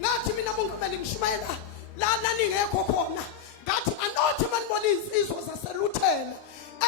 ngathi mina mongameli ngishumayela la ningekho khona ngathi anothi manibona izizwe zaseluthela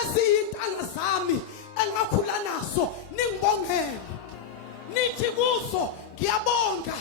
eziyintanga zami engakhula nazo ningibongele nithi kuzo ngiyabonga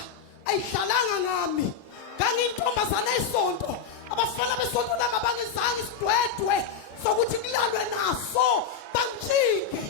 ayidlalanga ngami ngangiyintombazana esonto abafana besonto langabangizange isidwedwe sokuthi kulalwe naso bangijike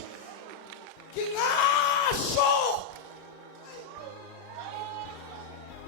ngingasho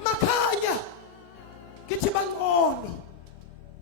makhanya ngithi bangcono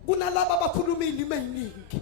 kunalabo abakhuluma indima eziningi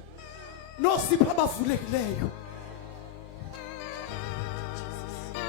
nosipho abavulekileyo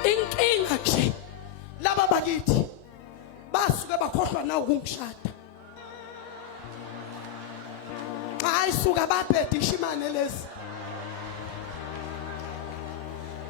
inkinga nje laba bakithi basuke bakhohlwa na ukungishada hayi suka babhedisha imane lezi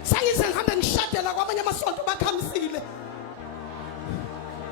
sangize ngihambe ngishadela kwamanye amasonto bakhamisile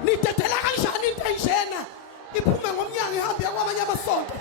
nidedela kanjani into enjena iphume ngomnyango ihambe kwamanye amasonto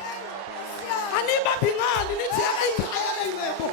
anibambi ngani nithi ekhaya leyilebo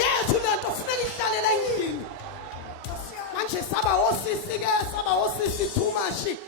yethu lento kufanele ihlalela endlini manje saba osisi too much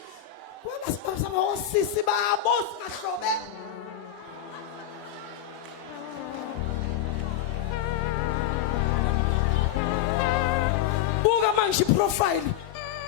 kwaba saba osisi babosi mahlobe buka manje profile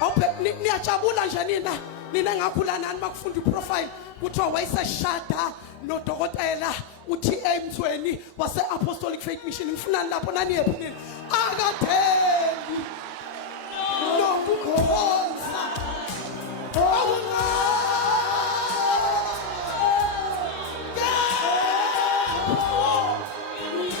awuphe niyajabula nje nina ngakhula nani makufunda iprofile kuthiwa wayeseshada nodokotela uTA Mthweni wase Apostolic Faith Mission ngifuna lapho nani yephi nini akathembi nokukhonza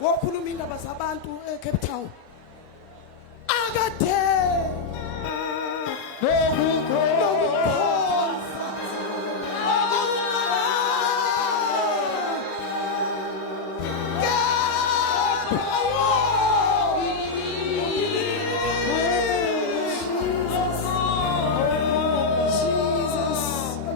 ngokhuluma indaba zabantu eCape Town akathe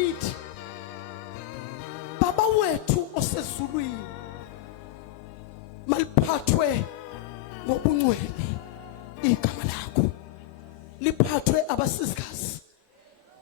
nithi baba wethu osezulwini maliphathwe ngobungcwele igama lakho liphathwe abasizikazi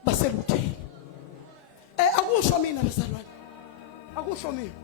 baselutheni akusho mina bazalwane akusho mina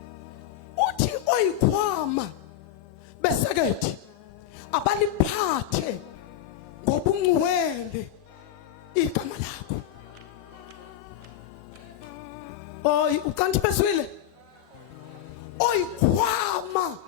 uthi oyikhwama besekethi abaliphathe ngobungcwele igama lakho oy ukanti beswile oyikhwama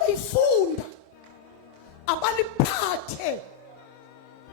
beyifunda abaliphathe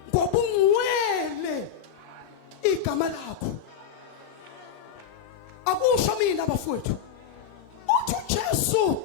ngobungcwele igama lakho akusho mina bafowethu uthi uJesu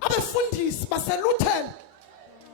abefundisi baseluthela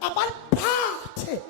abaliphathe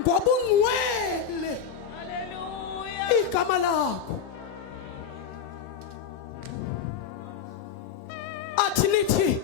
ngobungcwele igama lakho athi nithi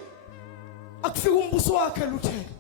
akufika umbuso wakhe luthela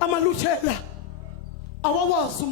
amaluthela awawazi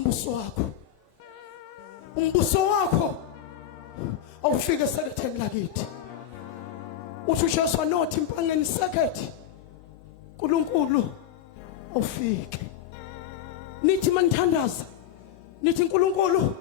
umbuso wakho awufike eseketheni lakithi uthi uJesu anothi impangeni sekethi uNkulunkulu awufike nithi manithandaza nithi uNkulunkulu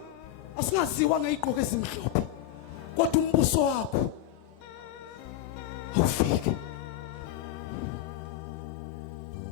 asingaziwa ngezigqoko ezimhlophe kodwa umbuso wakho awufike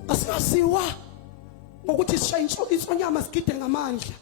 asingaziwa ngokuthi sishaya insonyama sigide ngamandla.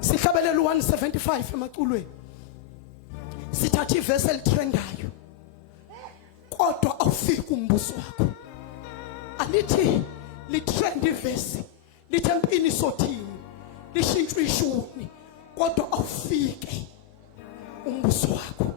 Sihlabelela u175 emaculweni. Sithatha ivesi elitrendayo. Kodwa awufiki umbuso wakho. Alithi litrend ivesi. Lithi empini sothini. Lishintshwe ishumi. Kodwa awufike umbuso wakho.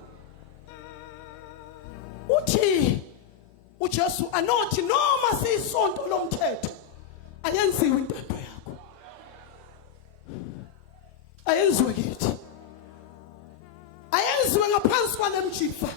Uthi uJesu anothi noma siyisonto lomthetho ayenziwe intando yakho. Ayenziwe kithi. Ayenziwe ngaphansi kwalemjiva.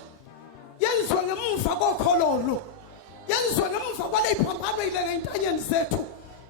Yenziwe ngemuva kokhololo. Yenziwe ngemuva kwaleyiphambano ile ngentanyeni zethu.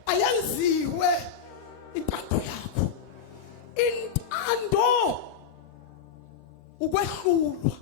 Ayenziwe intando yakho. Intando ukwehlulwa.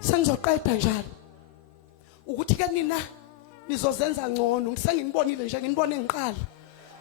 Sengizoqeda njalo. Ukuthi ke nina nizozenza ngcono. Ngisengibonile nje nginibone ngiqala.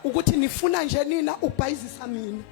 Ukuthi nifuna nje nina ubhayizisa mina.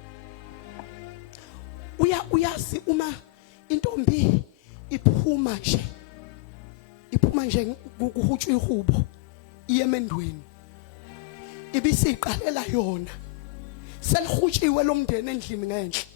Uyazi uma intombi iphuma nje kuhutshwa ihubo iyemendweni. Ibisiqalela yona. Selihutshiwe lomndeni endlini ngenhle.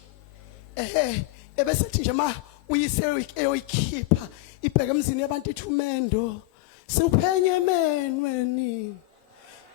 Ebesethi nje ma uyise eyoyikhipha ibheke emzini yabantu ithumendo siuphenye emenweni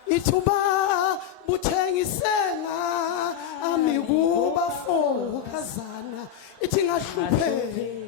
ithuba buthengisenga amikuba fokazana ithi ngahlupheke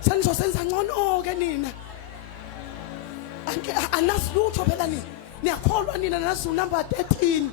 senizosenza ngcono ke nina anasilutho phela nina niyakholwa nina nazi number 13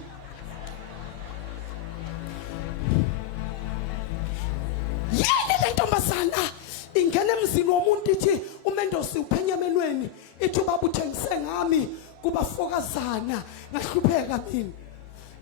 yini le ntombazana ingena emzini womuntu ithi umendosi uphenya emenweni ithi ubaba uthengise ngami kubafokazana ngahlupheka mina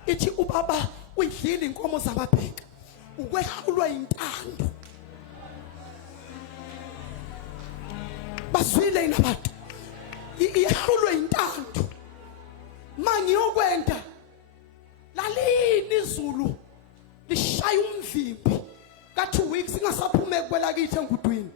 ithi ubaba uyidlile inkomo zamabheka ukwehlulwa intando baswile inabantu iyehlulwe intando mangiyokwenda lalini izulu lishaya umvimbi ka 2 weeks ingasaphume kwela kithi engudwini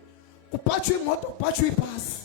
kubhajwe imoto kubhajwe ibhasi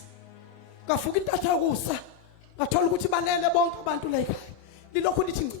kafuka intatha kusa ngathola ukuthi balele bonke abantu la ekhaya lilokhu lithi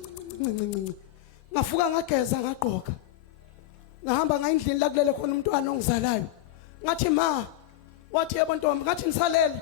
ngafuka ngageza ngaqoka ngahamba ngayindlini la kulele khona umntwana ongizalayo ngathi ma wathi yebo ntombi ngathi nisalele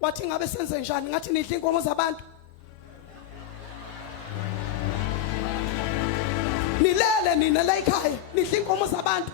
wathi ngabe senze njani ngathi nidla inkomo zabantu nilele nina la ekhaya nidla inkomo zabantu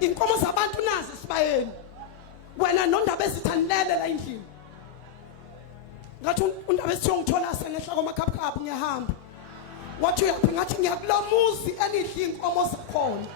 inkomo zabantu nazi sibayeni wena nondaba ezithanilele la endlini ngathi undaba esithiwa ngithola sengehla komakhaphukhaphu ngiyahamba wathi uyaphi ngathi ngiyakulamuzi enidla inkomo zakhona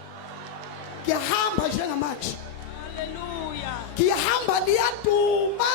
ngiyahamba njengamanje haleluya ngiyahamba liyaduma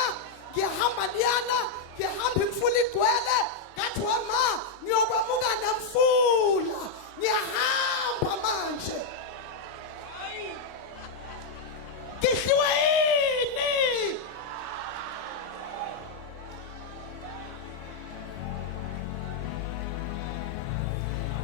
ngiyahamba liyana ngiyahamba imfula igcwele ngathi wama ngiyokwamuka namfula ngiyahamba manje kihliwe yini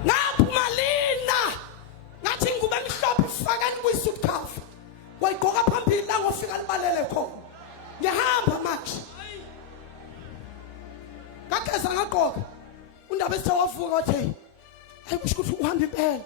ngaphuma lina ngathi ngube mhlophe fakani kwisukhafa wayigqoka phambili la ngofika libalele khona ngiyahamba manje ngageza ngaqoka undaba esithawavuka wathi hayi kusho ukuthi uhamba impela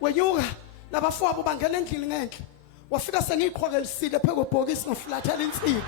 wenyuka nabafowabo bangena endlini ngenhle wafika sengiqhokelisile pheko bhokisi ngafulathela insika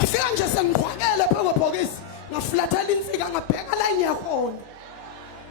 wafika nje sengiqhwakele pheko bhokisi ngafulathela insika ngabheka la ngiyakhona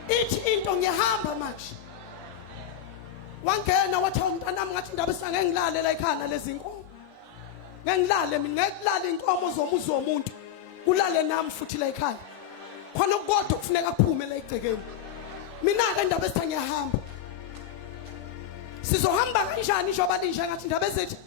ithi into ngiyahamba manje wangena wathi umntanami ngathi indaba esangengilale la ekhaya lezi inkomo ngengilale mina ngekulala inkomo zomuzi womuntu kulale nami futhi la ekhaya khona kodwa kufuneka kuphume la egcekeni mina ke indaba esithi ngiyahamba sizohamba kanjani njoba linje ngathi indaba ezithi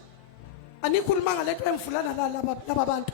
anikhuluma ngalento emvulana laba bantu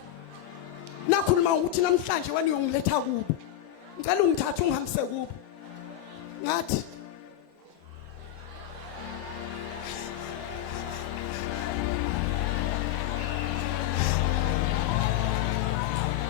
nakhuluma ukuthi namhlanje wena uyongiletha kubo ngicela ungithathe ungihambise kubo ngathi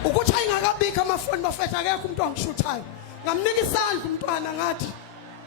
ukuthi ayingakabikho amafoni bafethu akekho umuntu ongishuthayo ngamnika isandla umntwana ngathi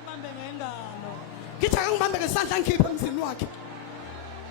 Bambe ngengalo. ngithi akangibambe ngesandla ngikhiphe emzini wakhe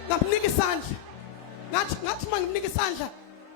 ngamnika isandla ngathi mangimnika isandla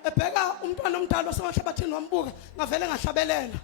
ebheka umntwana omdala osemahlabathini wambuka ngavele ngahlabelela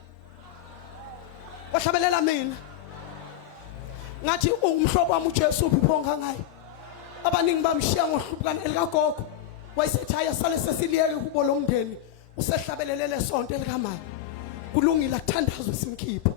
wahlabelela mina ngathi umhlobo wami uJesu uphonga ngaye abaningi bamshiya ngohlubukana elikagogo wayesethaya sale sesiliyeke kubo lomndeni usehlabelelele sonto elikamama kulungile akuthandazwe simkhiphe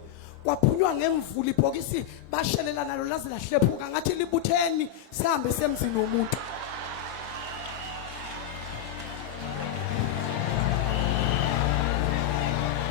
kwaphunywa ngemvula ibhokisi bashelela nalo laze lahlephuka ngathi libutheni sihambe semzini womuntu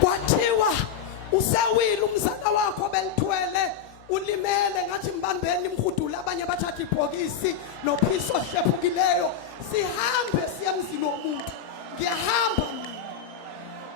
kwathiwa usewile umzala wakho belithwele ulimele ngathi mbambeni imhudula abanye bathatha ibhokisi nophiso hlephukileyo sihambe siyemzini womuntu ngiyahamba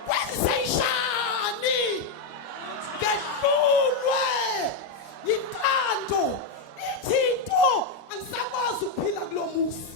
kwenzeshani ngehlulwe yintando ithinto angisakwazi ukuphila kulomuzi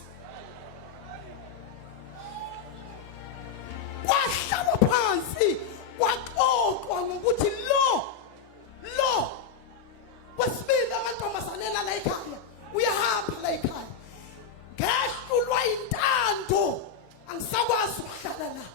kwahlala phansi kwaxoxwa ngokuthi lo wesibili amantombazaneni la ekhaya uyahamba la ekhaya ngehlulwa yintando angisakwazi ukuhlala la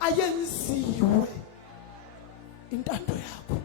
ayenziwe intando yakho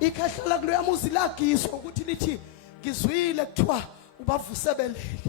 ikhahlala kulo yamuzi lagiswa ukuthi lithi ngizwile kuthiwa ubavusebelele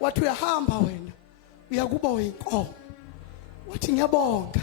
wathi uyahamba wena uyakuba oyinkomo wathi ngiyabonga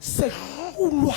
sekulwa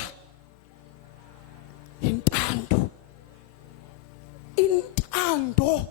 intando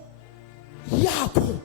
yakho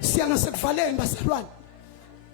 siyangasekuvaleni bazalwane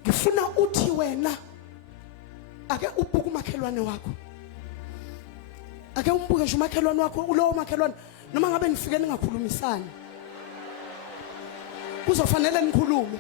ngifuna uthi wena ake ubuke umakhelwane wakho ake umbuke nje umakhelwane wakho ulowo makhelwane noma ngabe nifike ningakhulumisani kuzofanele nikhulume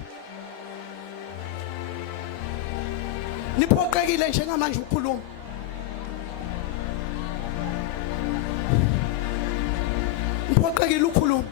niphoqekile njengamanje ukukhuluma niphoqekile ukukhuluma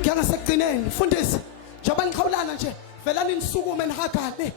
ngiyangasekugcineni mfundisi njengoba nikhawulana nje vela nisukume nihagane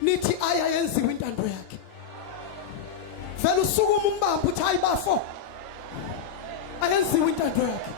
nithi ayayenziwe intando yakhe vela usukume umbamba uthi hayi bafo ayenziwe intando yakhe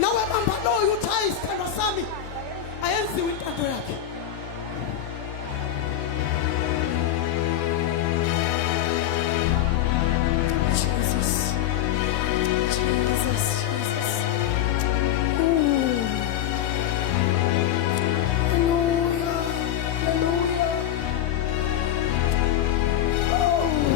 nawe bamba loyo uthi hayi isithando sami ayenziwe intando yakhe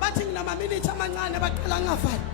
bathi nginamaminithi amancane baqala ngavali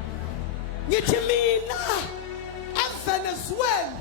ngithi mina eVenezuela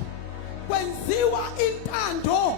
kwenziwa intando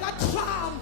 kaTrump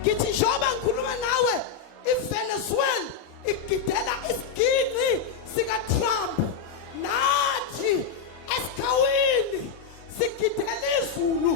ngithi njengoba ngikhuluma nawe iVenezuela igidela isigidi sikaTrump nathi esikhawini sigidela izulu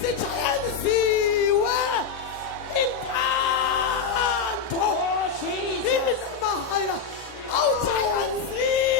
sithi yenziwe intando izimahaya awuyenziwe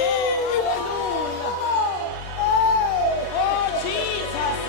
Oh Jesus.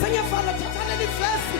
sengiyavala thatha leli verse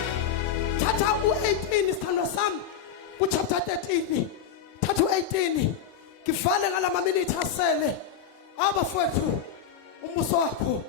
thatha u18 isithando sami ku chapter 13 thatha u18 ngivale ngalama minute asele abafowethu umbuso wakho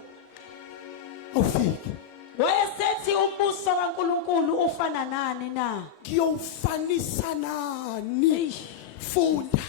ufike Wayesethi umbuso kaNkuluNkulu ufana nani na? ngiyowufanisa nani Eish. funda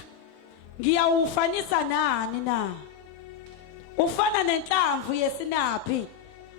Ngiyawufanisa nani na? Ufana nenhlamvu yesinaphi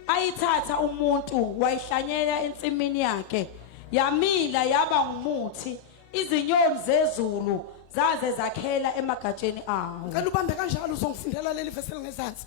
ayithatha umuntu wayihlanyela ensimini yakhe yamila yaba ngumuthi izinyoni zezulu zaze zakhela emagatsheni awo. ngicela ubambe kanjalo uzongifundela leli verse elingezansi.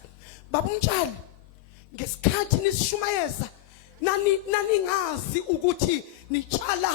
Baba umtshali, ngesikhathi nisishumayeza nani ngazi ukuthi nitshala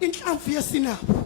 inhlamvu yesinapho.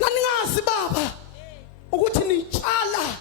Nani ngazi baba ukuthi nitshala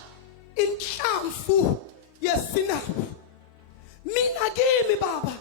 inhlamvu yesinapho. Mina kimi baba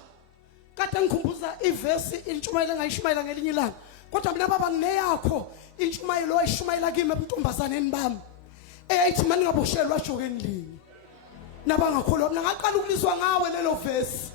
kade ngikhumbuza iverse intshumayelo engayishumayela ngelinye ilanga. Kodwa mina baba ngineyakho intshumayelo oyishumayela kimi ebuntombazaneni bami eyayithi mani ngaboshelwa jokeni linye. Nabangakholwa mina ngaqala ukuliswa ngawe lelo verse.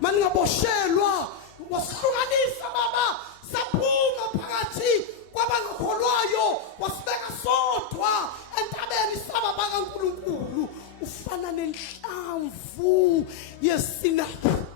Mani ngaboshelwa wasihlukanisa baba saphuma phakathi kwabangakholwayo wasibeka sodwa entabeni saba bakaNkulunkulu ufana nenhlamvu yesinapho.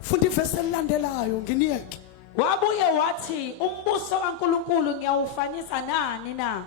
Funda iverse elilandelayo nginiyeke. Wabuye wathi umbuso kaNkulunkulu ngiyawufanisa nani na?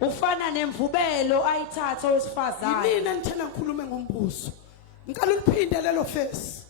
Ufana nemvubelo ayithatha owesifazane. Yini nithena ngikhulume ngombuso. Ngicela uliphinde lelo verse.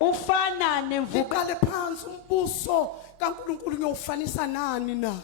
Ufana nemvubelo. Iqale phansi umbuso kaNkulunkulu ngiyawufanisa nani na?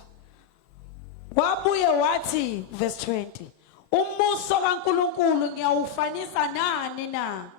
Wabuye wathi verse 20. Umbuso kaNkulunkulu ngiyawufanisa nani na?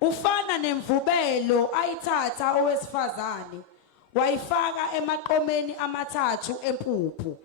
Ufana nemvubelo ayithatha owesifazane wayifaka emaqomeni amathathu empuphu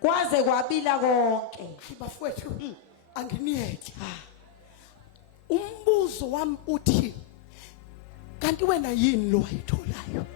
kwaze kwabila konke. Bafowethu anginiyeke. Umbuzo wami uthi kanti wena yini lo wayitholayo?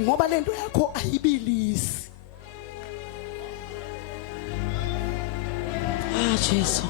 Ngoba lento yakho ayibilisi. Jesu.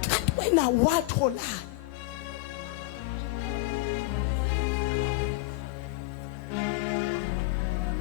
Kanti wena wathola.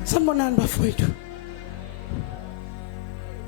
Sanibonani bafowethu.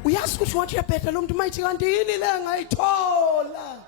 Uyazi ukuthi wathi uyabheda lo muntu mayithi kanti yini le ngayithola?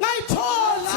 Ngayithola.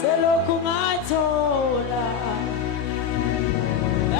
Selokhu ngathola.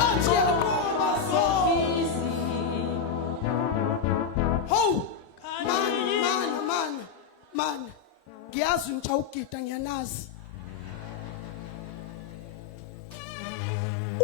Athi yakuma so. Ho! Man. Ngiyazi ngitsha ugida ngiyanazi.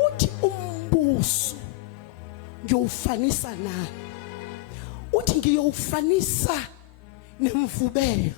Uthi umbuso ngiyowufanisa nani? Uthi ngiyowufanisa nemvubelo.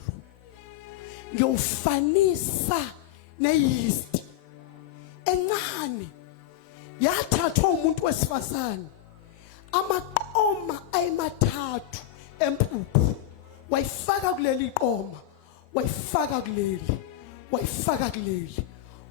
Ngiyowufanisa neyeast encane yathathwa umuntu wesifazane amaqoma ayimathathu empuphu wayifaka kuleli qoma wayifaka kuleli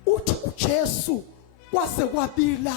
uthi uJesu kwase kwabila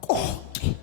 konke.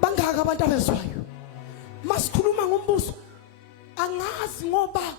Bangaka abantu abezwayo masikhuluma ngombuso angazi ngoba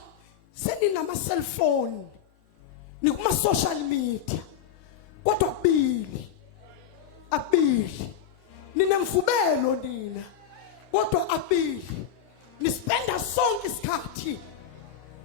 seninama cellphone nikuma social media kodwa abili ninemvubelo nina kodwa abili nispenda sonke isikhathi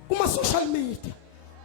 kuma social media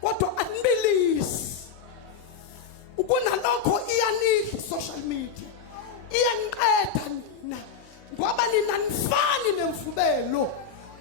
kodwa anibilisi. Ukunalokho iyanidla social media iyaniqeda nina ngoba nina nifani nemvubelo.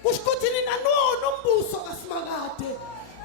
Kusho ukuthi nina nombuso kaSimakade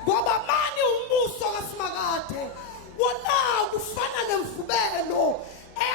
ngoba mani umbuso kaSimakade wona kufana nemvubelo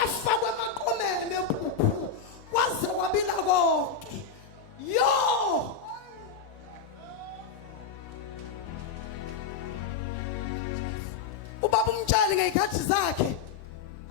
efakwe emaqomeni empuphu kwaze wabila konke. Yo ubaba umtshali ngeyikhathi zakhe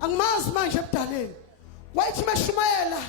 angimazi manje ebudaleni wayithi meshumayela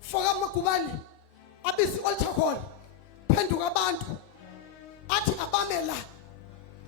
foka amagubane abizi altar call phenduka abantu athi abamela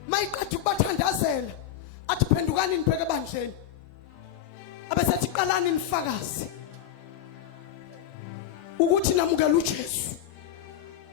mayiqeda ukubathandazela athi phendukani nibheke ebandleni abesethi qalani nifakazi ukuthi namukela uJesu.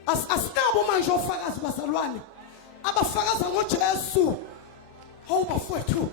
Asinabo manje ofakazi bazalwane abafakaza ngoJesu. Hawu bafowethu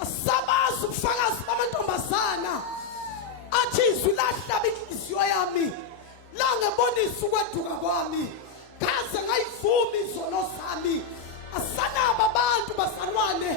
asabazi ubufakazi bamantombazana athi izwi lahlaba inhliziyo yami la ngebonisa ukweduka kwami kaze ngayivuma izono zami. Asanabo abantu bazalwane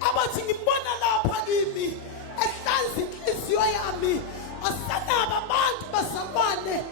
abathi ngibona lapha kimi ehlanza inhliziyo yami. Asanabo abantu bazalwane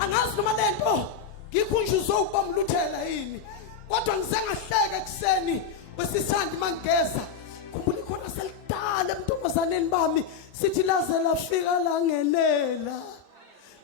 angazi noma lento ngikhunjuzwa ukuba umluthela yini kodwa ngizengahleka ekseni wesisandi mangeza khumbula ikhona selidala emntombazaneni bami sithi laze lafika langenela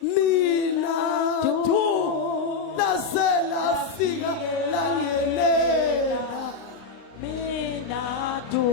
mina du laze lafika langenela mina do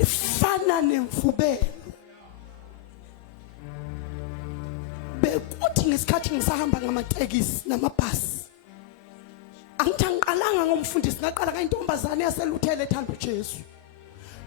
ifana nemfubelo bekuthi ngesikhathi ngisahamba ngamatekisi namabhasi angithangiqalanga ngomfundisi ngaqala ngayintombazane yaseluthele ethanda uJesu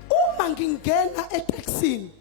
uma ngingena eTexini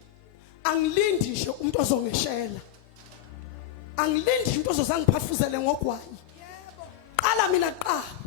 angilindi nje umuntu ozongeshela angilindi umuntu ozozangiphafuzele ngogwayi qala mina qala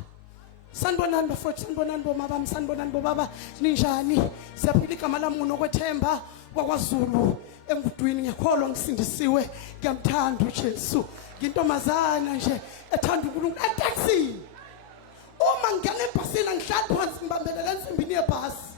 sanibonani bafowethu sanibonani bomama sanibonani bobaba ninjani siyaphila igama lami unokwethemba kwaKwaZulu engudwini ngiyakholwa ngisindisiwe ngiyamthanda uJesu ngintombazana nje ethanda uNkulunkulu eTexini uma ngingena ebhasini ngihlala phansi ngibambelele ensimbini yebhasi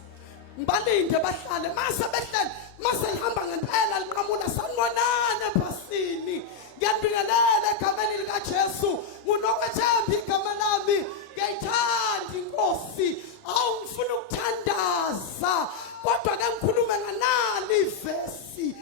ngibalinde bahlale mase behlele mase lihamba ngempela liqhamuka sanibonani ebhasini ngiyabingelela egameni likaJesu ngunokwethemba igama lami ngiyayithanda inkosi awungifuna ukuthandaza kodwa ke ngikhulume nganali ivesi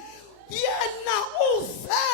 yena uze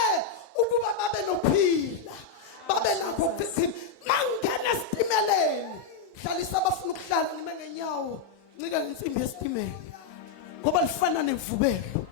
ukuba babe nophila babe nakho ukuthini mangena esitimeleni hlalisa abafuna ukuhlala ngime ngenyawo ncika ngensimbi yesitimela ngoba lifana nemvubelo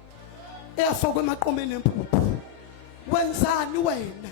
eyafakwa emaqomeni empuphu wenzani wena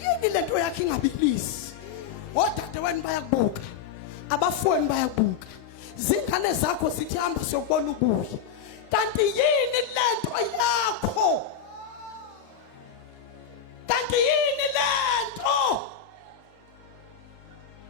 yini lento yakhe ingabilisi odade wena bayakubuka abafweni bayakubuka zingane zakho zithi hamba siyobona ubuye kanti yini lento yakho kanti yini lento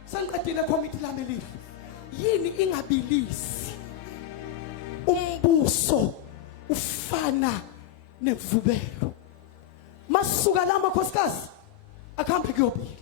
sangiqedile committee lami lihle yini ingabilisi umbuso ufana nemvubelo masuka la makhosikazi akuhambe kuyobila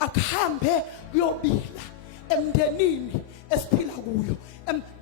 akuhambe kuyobila emndenini esiphila kuyo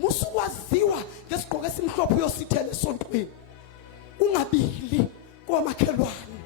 musukwaziwa ngesigqoko esimhlophe uyosithela esontweni ungabili komakhelwane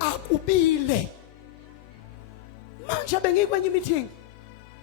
akubile manje bengikwenye meeting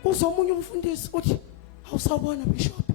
kuzomunye umfundisi uthi awusawubona bishop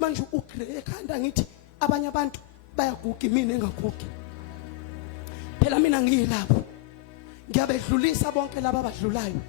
manje ugrey ekhanda ngithi abanye abantu bayaguga mina engagugi phela mina ngiyilapho ngiyabedlulisa bonke laba abadlulayo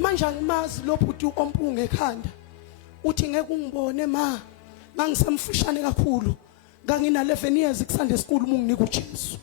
manje angimazi lo bhuti ompunge ekhanda uthi ngeke ungibone mangisemfushane kakhulu ngangina 11 years kusande school munginika uJesu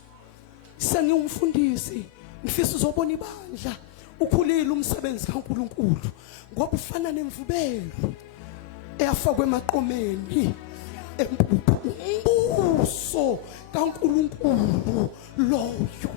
sengiyumfundisi ngifisa uzobona ibandla ukhulile umsebenzi kaNkuluNkulu ngoba ufana nemvubelo eyafakwa emaqomeni empuphu umbuso kaNkuluNkulu loyo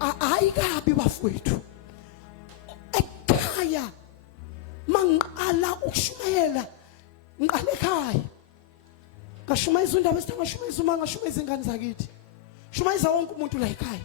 ayikabi bafowethu ekhaya mangiqala ukushumayela ngiqala ekhaya ngashumayisa indaba esithangashumayisa uma ngashumayisa ingane zakithi shumayisa wonke umuntu la ekhaya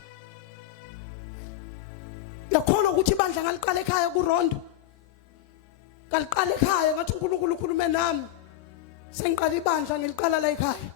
yakholwa ukuthi ibandla ngaliqala ekhaya kuRondo ngaliqala ekhaya ngathi uNkulunkulu ukhulume nami sengiqala ibandla ngiliqala la ekhaya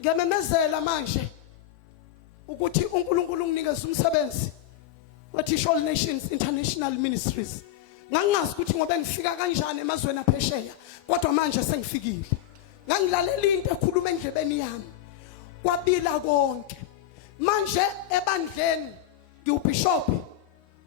ngiyamemezela manje ukuthi uNkulunkulu unginikeza umsebenzi weTish All Nations International Ministries ngangazi ukuthi ngobe ngifika kanjani emazweni aphesheya kodwa manje sengifikile ngangilalela into ekhuluma endlebeni yami kwabila konke manje ebandleni ngiubishop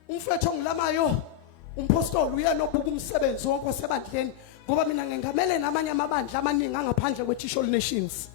umfethu ongilamayo umpostoli uyena obuka umsebenzi wonke wasebandleni ngoba mina ngengamele namanye amabandla amaningi angaphandle kweTish All Nations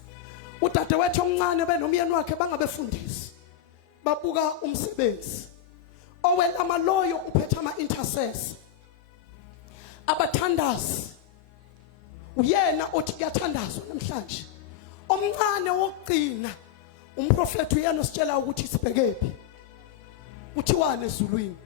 udadewethu omncane benomyeni wakhe bangabefundisi babuka umsebenzi owela amaloyo uphethe ama-intercessor abathandazi uyena othi kuyathandazwa namhlanje omncane wokugcina umprofeti uyena ositshela ukuthi sibhekephi kuthiwane ezulwini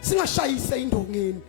singashayise indongeni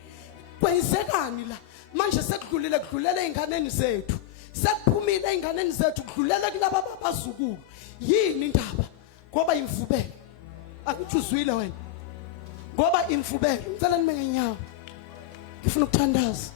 kwenzekani la manje sekudlulele einganeni zethu sekuphumile einganeni zethu kudlulele kulaba babazukulu yini indaba ngoba imvubelo akuthuzwile wena ngoba imvubelo ngicela nime ngenyawo ngifuna ukuthandaza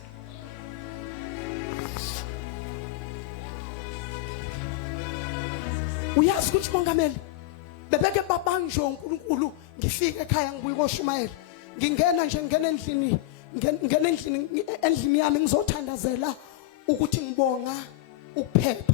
Uyazi ukuthi mongameli bebeke babanjwe uNkulunkulu ngifike ekhaya ngibuye koShumayela ngingena nje ngene endlini yami ngizothandazela ukuthi ngibonga ukuphepha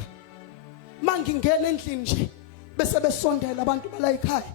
mangingena endlini nje bese besondela abantu bala ekhaya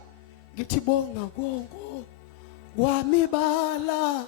ngithi bonga konke kwami bala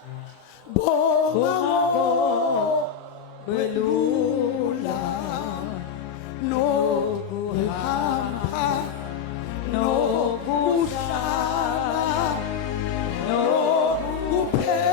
bonga welula no kuhamba no kuhlala no kuphefumula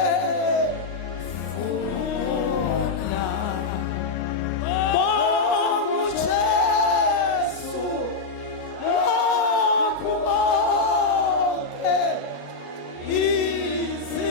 bonga Jesu lokhu konke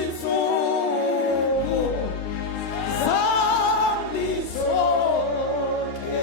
izinsuku zami zonke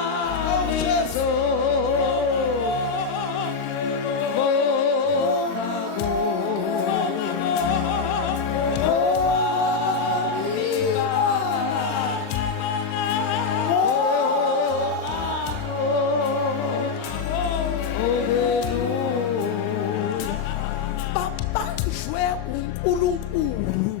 uNkulunkulu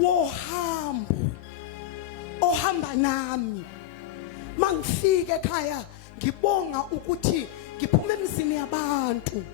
wohambo ohamba nami mangifike ekhaya ngibonga ukuthi ngiphuma emizini yabantu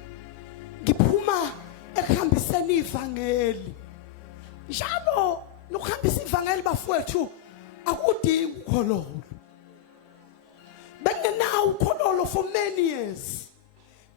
ngiphuma ekuhambiseni ivangeli njalo nokuhambisa ivangeli bafowethu akudingi ukhololo bengenawo ukhololo for many years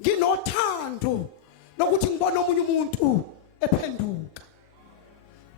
nginothando nokuthi ngibone omunye umuntu ephenduka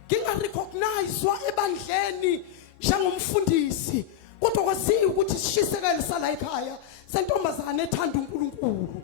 ngingarecognizewa ebandleni njengomfundisi kodwa kwaziwa ukuthi sishisekele sala ekhaya sentombazane ethanda uNkulunkulu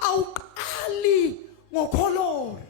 awuqali ngokhololo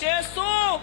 Jesu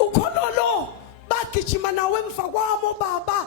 ukhololo bagijima nawe emva kwami baba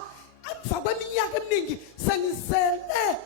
emva kweminyaka eminingi sengizele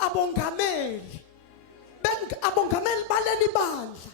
abongameli abongameli baleli bandla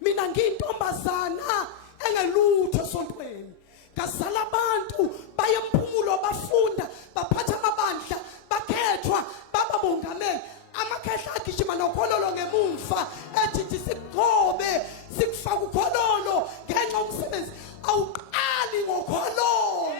mina ngiyintombazana engelutho esontweni ngazala abantu baye emphumulo bafunda baphatha amabandla bakhethwa bababongameli amakhehla agijima nokhololo ngemumva ethi sikhobe sikufaka ukhololo ngenxa umsebenzi awuqali ngokhololo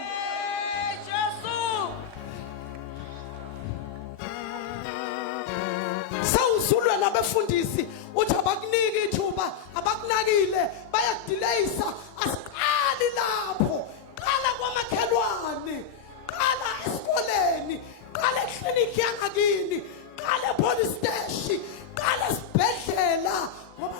sawuzulwa nabefundisi uthi abakuniki ithuba abakunakile bayakudelayisa asiqali lapho qala kwamakhelwane qala esikoleni qala eklinikhi yangakini qala police station qala esibhedlela ngoba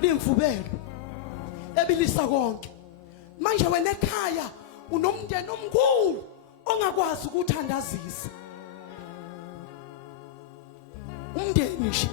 limvubelo ebilisa konke manje wena ekhaya unomndeni omkhulu ongakwazi ukuthandazisa umndeni nje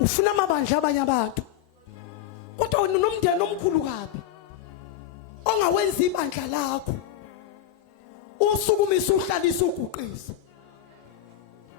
ufuna amabandla abanye abantu kodwa wena unomndeni omkhulu kabi ongawenza ibandla lakho usukumisa uhlalisa uguqisa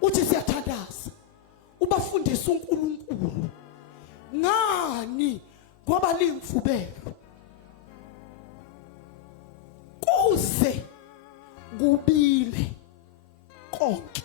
uthi siyathandaza ubafundisa uNkulunkulu ngani ngoba limvubelo kuze kubile konke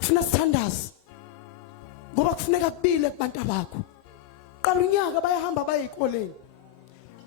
ufuna sithandaza ngoba kufuneka kubile kubantu bakho qala unyaka bayahamba baye ezikoleni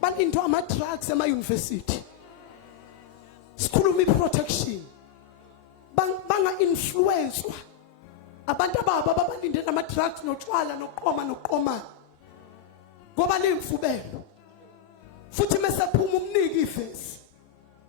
balindwa ama drugs ema university sikhuluma iprotection banga influencewa abantu ababa babalinde nama drugs notshwala noqoma ngoba limvubelo futhi mesephuma umniki ivesi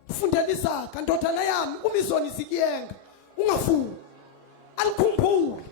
fundela izakha ndodana yami umizoni zikiyenga ungafuki alikhumbule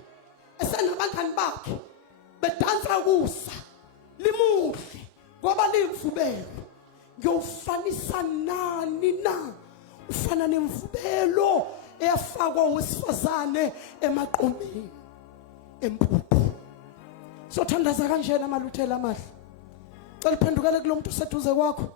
esenabangani bakhe bedansa kusa limuhle ngoba limvubelo. Ngiyufanisa nani na? Ufana nemvubelo eyafakwa owesifazane emaqomeni empuphu. Sothandaza kanjena amaluthela amahle. Cela uphendukele kulomuntu oseduze kwakho.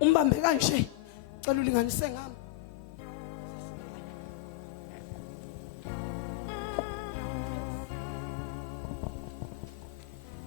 Umbambe kanje. Cela ulinganise ngami.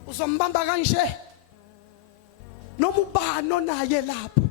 Uzombamba kanje. Noma ubani onaye lapho.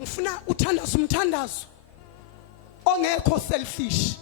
Ngifuna uthandaza umthandazo ongekho selfish.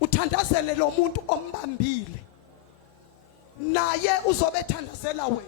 Uthandazele lo muntu ombambile. Naye uzobe ethandazela wena.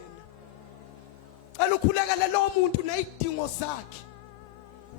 Cela ukhulekele lo muntu nezidingo zakhe.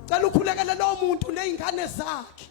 Cela ukhulekele lo muntu nezingane zakhe.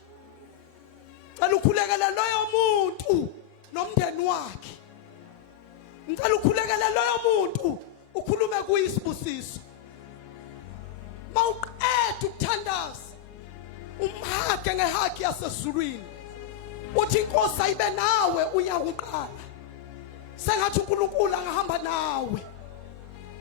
Cela ukhulekele loyo muntu nomndeni wakhe. Ngicela ukhulekele loyo muntu ukhulume kuyisibusiso. Mawuqeda ukuthandaza umhage ngehaki yasezulwini. Uthi inkosi ayibe nawe unyaka uqala. Sengathi uNkulunkulu angahamba nawe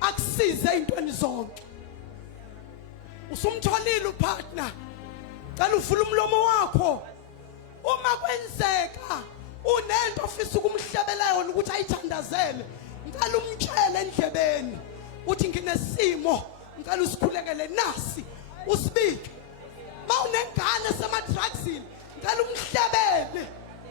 akusize ezintweni zonke. Usumtholile upartner. Cela uvule umlomo wakho. Uma kwenzeka unento ofisa ukumhlebela yona ukuthi ayithandazele, ngicela umtshele endlebeni uthi nginesimo, ngicela usikhulekele nasi usibike. Mawunengane semadrugsini, ngicela umhlebele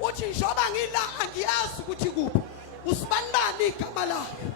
uthi njoba ngila angiyazi ukuthi kuphi usibanibani igama lakhe.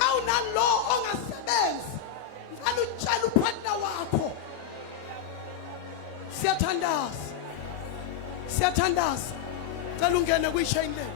Awunalo ongasebenzi, ngicela utshele upartner wakho. Siyathandaza, siyathandaza. Cela ungene kwi-chain lane.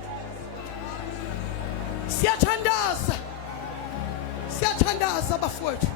Siyathandaza, siyathandaza bafowethu.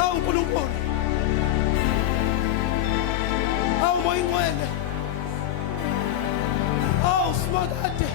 Awu uNkulunkulu, awu moya ingcwele, awu simakade,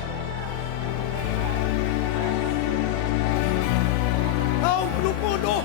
awu uNkulunkulu,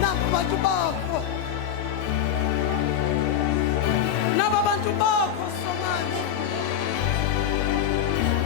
nabo abantu bakho, nabo abantu bakho somanje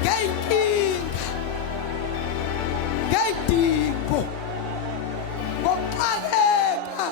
ngeyinkinga, ngeyidingo, ngokuxakeka,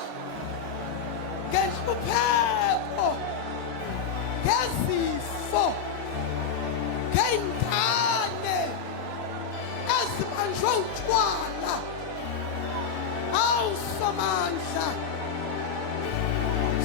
ngenhlupheko, ngezifo, ngeyingane ezibanjwe utshwala. Awu somandla,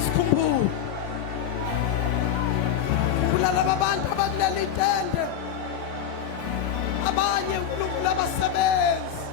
sikhumbule laba abantu abakuleli itende, abanye uNkulunkulu abasebenzi.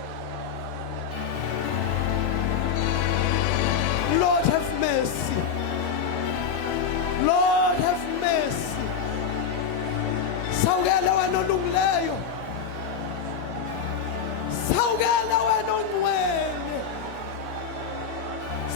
Lord have mercy, Lord have mercy. Sawukela wena olungileyo, sawukela wena ongcwele,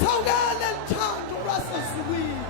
sawukela lithando lwasezulwini.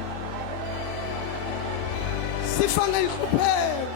Sifanga ihlupheko,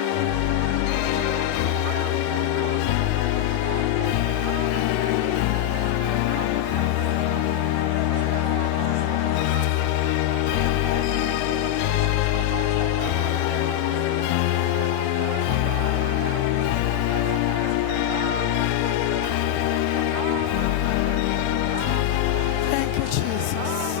Thank you, Jesus.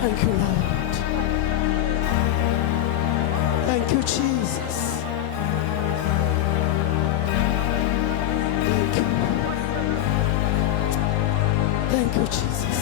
Thank you, Lord. Thank you, Jesus. Thank you. Thank you, Jesus.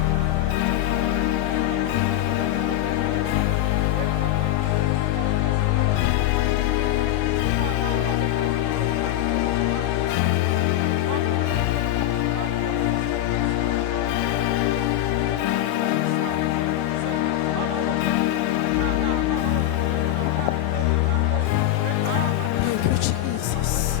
Thank you, Jesus.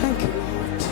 Thank you, Lord.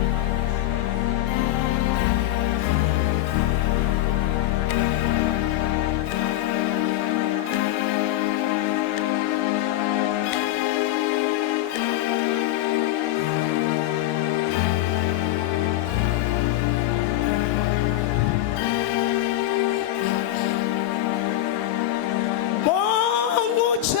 Bongo Jesu,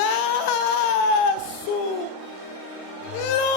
lo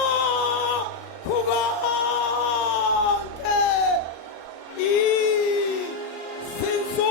kukonke izinsuku.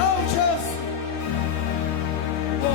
Oh Jesu, oh,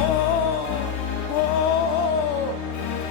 oh,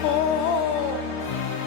oh,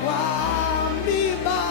wamiba.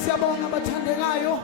Siyabonga abathandekayo.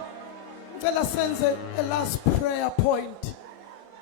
Ngicela senze a last prayer point.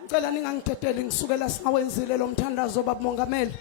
Ngicela ningangidedeli ngisukela singawenzile lo mthandazo baba mongameli.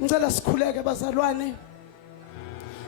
Ngicela sikhuleke bazalwane.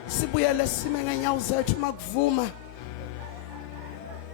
Sibuyele sime ngenyawo zethu makuvuma.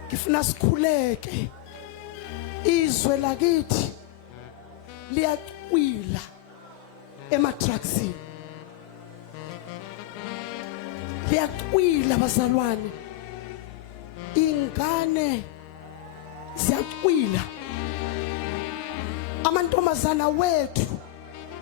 Ngifuna sikhuleke. Izwe lakithi liyaqwila emadragsini. Liyaqwila bazalwane. Ingane ziyaqwila. Amantombazana wethu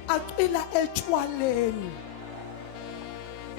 aqwila etshwaleni.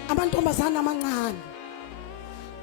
Amantombazana amancane.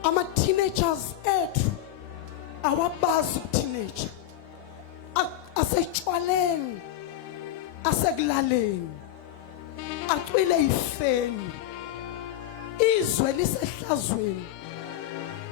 Ama teenagers ethu awabazi ubuteenager. Asetshwaleni, asekulaleni, acwile ifeni. Izwe lisehlazweni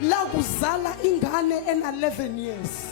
la kuzala ingane ena 11 years,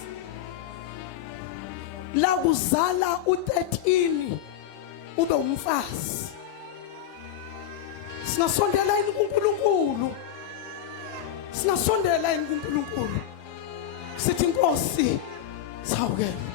la kuzala u13 ube umfazi. Singasondela yini kuNkulunkulu? Singasondela yini kuNkulunkulu? Sithi Nkosi sawukela.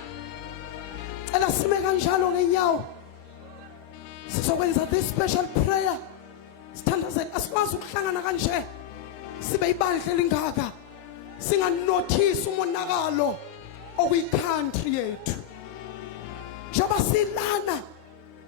Ela sime kanjalo ngenyawo. Sizokwenza this special prayer. Sithandazela asikwazi ukuhlangana kanje. Sibe ibandla elingaka. Singanotice umonakalo okuyi-country yethu. Njoba silana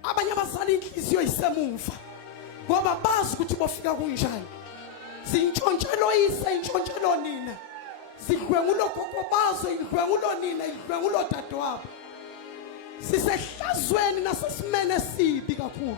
abanye abazali inhliziyo isemumva. Ngoba bazi ukuthi bofika kunjani. Sintshontshelo yise, intshontshelelo nina. Sidlwengulo gogo bazo, idlwengulo nina, idlwengulo dadewabo. Sisehlazweni nasesimene esibi kakhulu.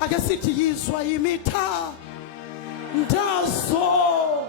Ake sithi yizwa imitha ndazo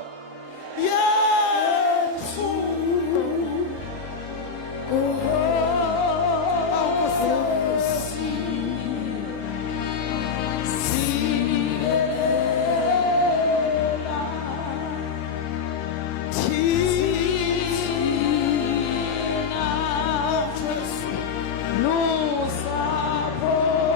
Yesu.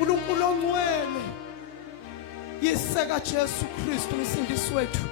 uNkulunkulu ongcwele yiseka Jesu Kristu umsindisi wethu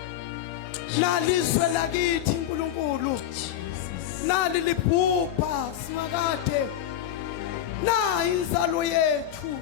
nalizwe lakithi uNkulunkulu nkulunkulu nali liphupha simakade na inzalo yethu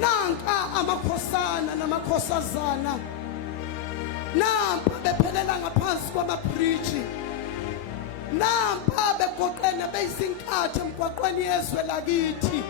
nanka amakhosana namakhosazana nampa bephelela ngaphansi kwamabridge nampa begoqene beyizinkathe emgwaqweni yezwe lakithi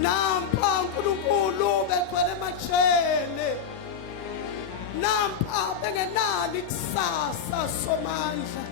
nampa uNkulunkulu begcwele emajele nampa bengenali kusasa somandla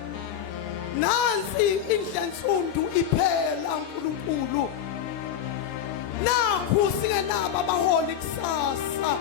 nansi indlensundu iphela uNkulunkulu nakhu singenaba abaholi kusasa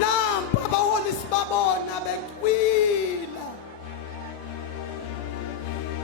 nampa abaholi sibabona becwila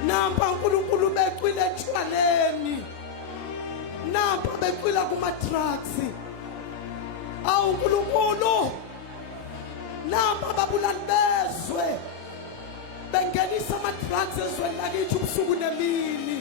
nampa uNkulunkulu becwila etshwaleni nampa becwila kuma-drugs awu uNkulunkulu nampa ababulali bezwe bengenisa ama-drugs ezweni lakithi ubusuku nemini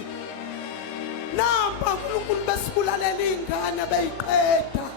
nampa uNkulunkulu besibulalela iy'ngane beyiqeda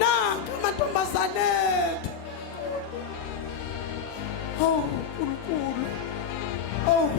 nanka amantombazane ethu oh uNkulunkulu oh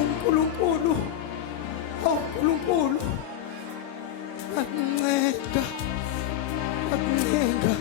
uNkulunkulu oh uNkulunkulu akunceda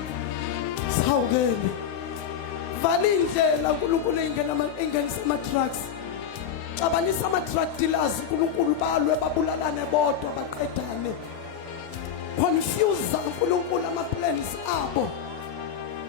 sawukele vala indlela uNkulunkulu engenisa ama-drugs xabanisa ama-drug dealers uNkulunkulu balwe babulalane bodwa baqedane confuse uNkulunkulu ama-plans abo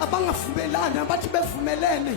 abangavumelani abathi bevumelene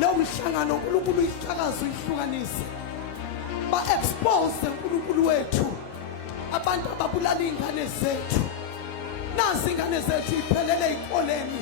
leyo mhlangano uNkulunkulu ihlakazo ihlukanise ba-expose uNkulunkulu wethu abantu ababulala iy'ngane zethu nazi iy'ngane zethu iphelele ey'koleni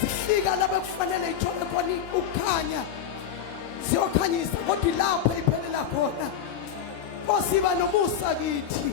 zifika lapho kufanele ithole khona ukukhanya siyokhanyisa kodwa ilapho iphelela khona kosiba nomusa kithi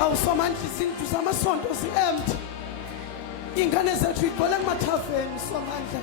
awusomandla izindlu zamasonto zi-empty iy'ngane zethu igcwele kumathaveni somandla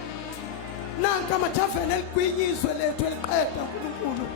nanka amathaveni eligwinyizwe lethu eliqeda uNkulunkulu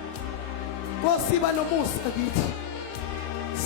kosiba nomusa kithi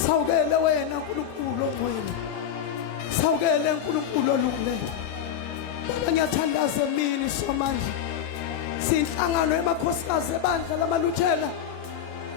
sawukele wena uNkulunkulu ongcwele sawukele uNkulunkulu olungileyo baba ngiyathandaza emini somandla siyinhlangano yamakhosikazi ebandla lamaluthela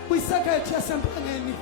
kwisekethe yasempangeni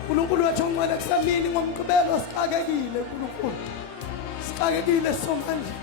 uNkulunkulu wethu ongcwele kusemini ngomgqibelo sixakekile uNkulunkulu sixakekile somandla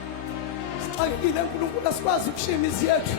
sixakekile uNkulunkulu asikwazi ukushima imizi yethu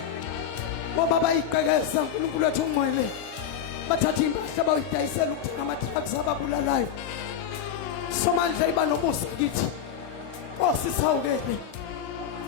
ngoba bayiqhekeza uNkulunkulu wethu ongcwele bathatha impahla bayidayisela ukuthenga ama-drugs ababulalayo somandla iba nomusa kithi Nkosi sawukele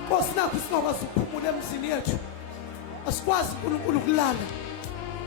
Nkosi nakho singakwazi ukuphumula emzini yethu asikwazi uNkulunkulu kulala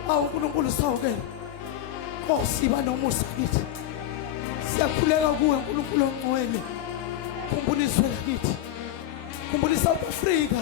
awu uNkulunkulu sawukele Nkosi iba nomusa kithi siyakhuleka kuwe uNkulunkulu ongcwele khumbula izwe lakithi khumbula iSouth Africa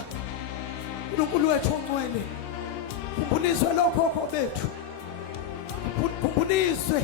uNkulunkulu wethu ongcwele khumbula izwe lokhokho bethu khumbula izwe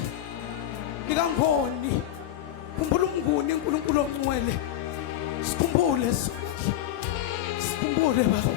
likangoni khumbula umnguni uNkulunkulu ongcwele sikhumbule sikhumbule baba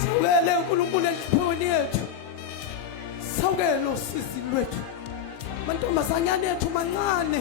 sawukele uNkulunkulu enhliphiyweni yethu sawukele usizi lwethu mantombazanyane ethu mancane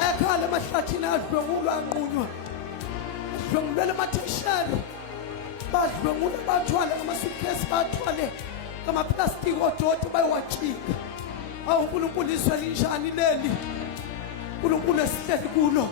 ayakhala emahlathini adlwengulwa anqunywa adlwengulele emathesheli badlwengula bathwale ngama-suitcase bathwale ngamaplastiki odoti bayowajika awu uNkulunkulu izwe linjani leli uNkulunkulu esihleli kulo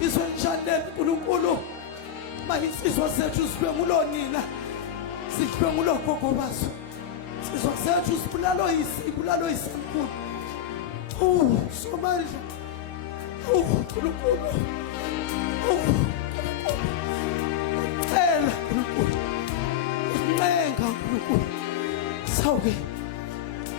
izwe linjani leli uNkulunkulu mayinsizwa zethu zidlwengulwa nina zidlwengulwa gogo bazo insizwa zethu zibulalwa yisemkhulu somandla uNkulunkulu cela uNkulunkulu incenga uNkulunkulu sawuke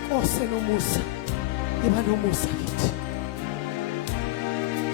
Nkosi nomusa iba nomusa kithi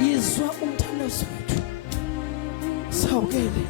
yizwa umthandazo wethu sawukele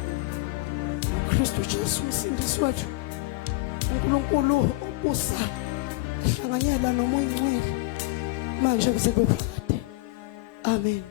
uKristu Jesu umsindisi wethu uNkulunkulu obusa hlanganyela nomoya ongcwele manje kuze kube phakade amen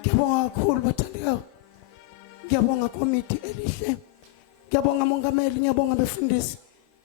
ngiyabonga kakhulu bathandekayo ngiyabonga komiti elihle ngiyabonga mongameli ngiyabonga befundisi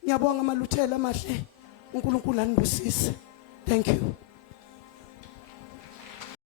ngiyabonga amaluthela amahle uNkulunkulu anibusise thank you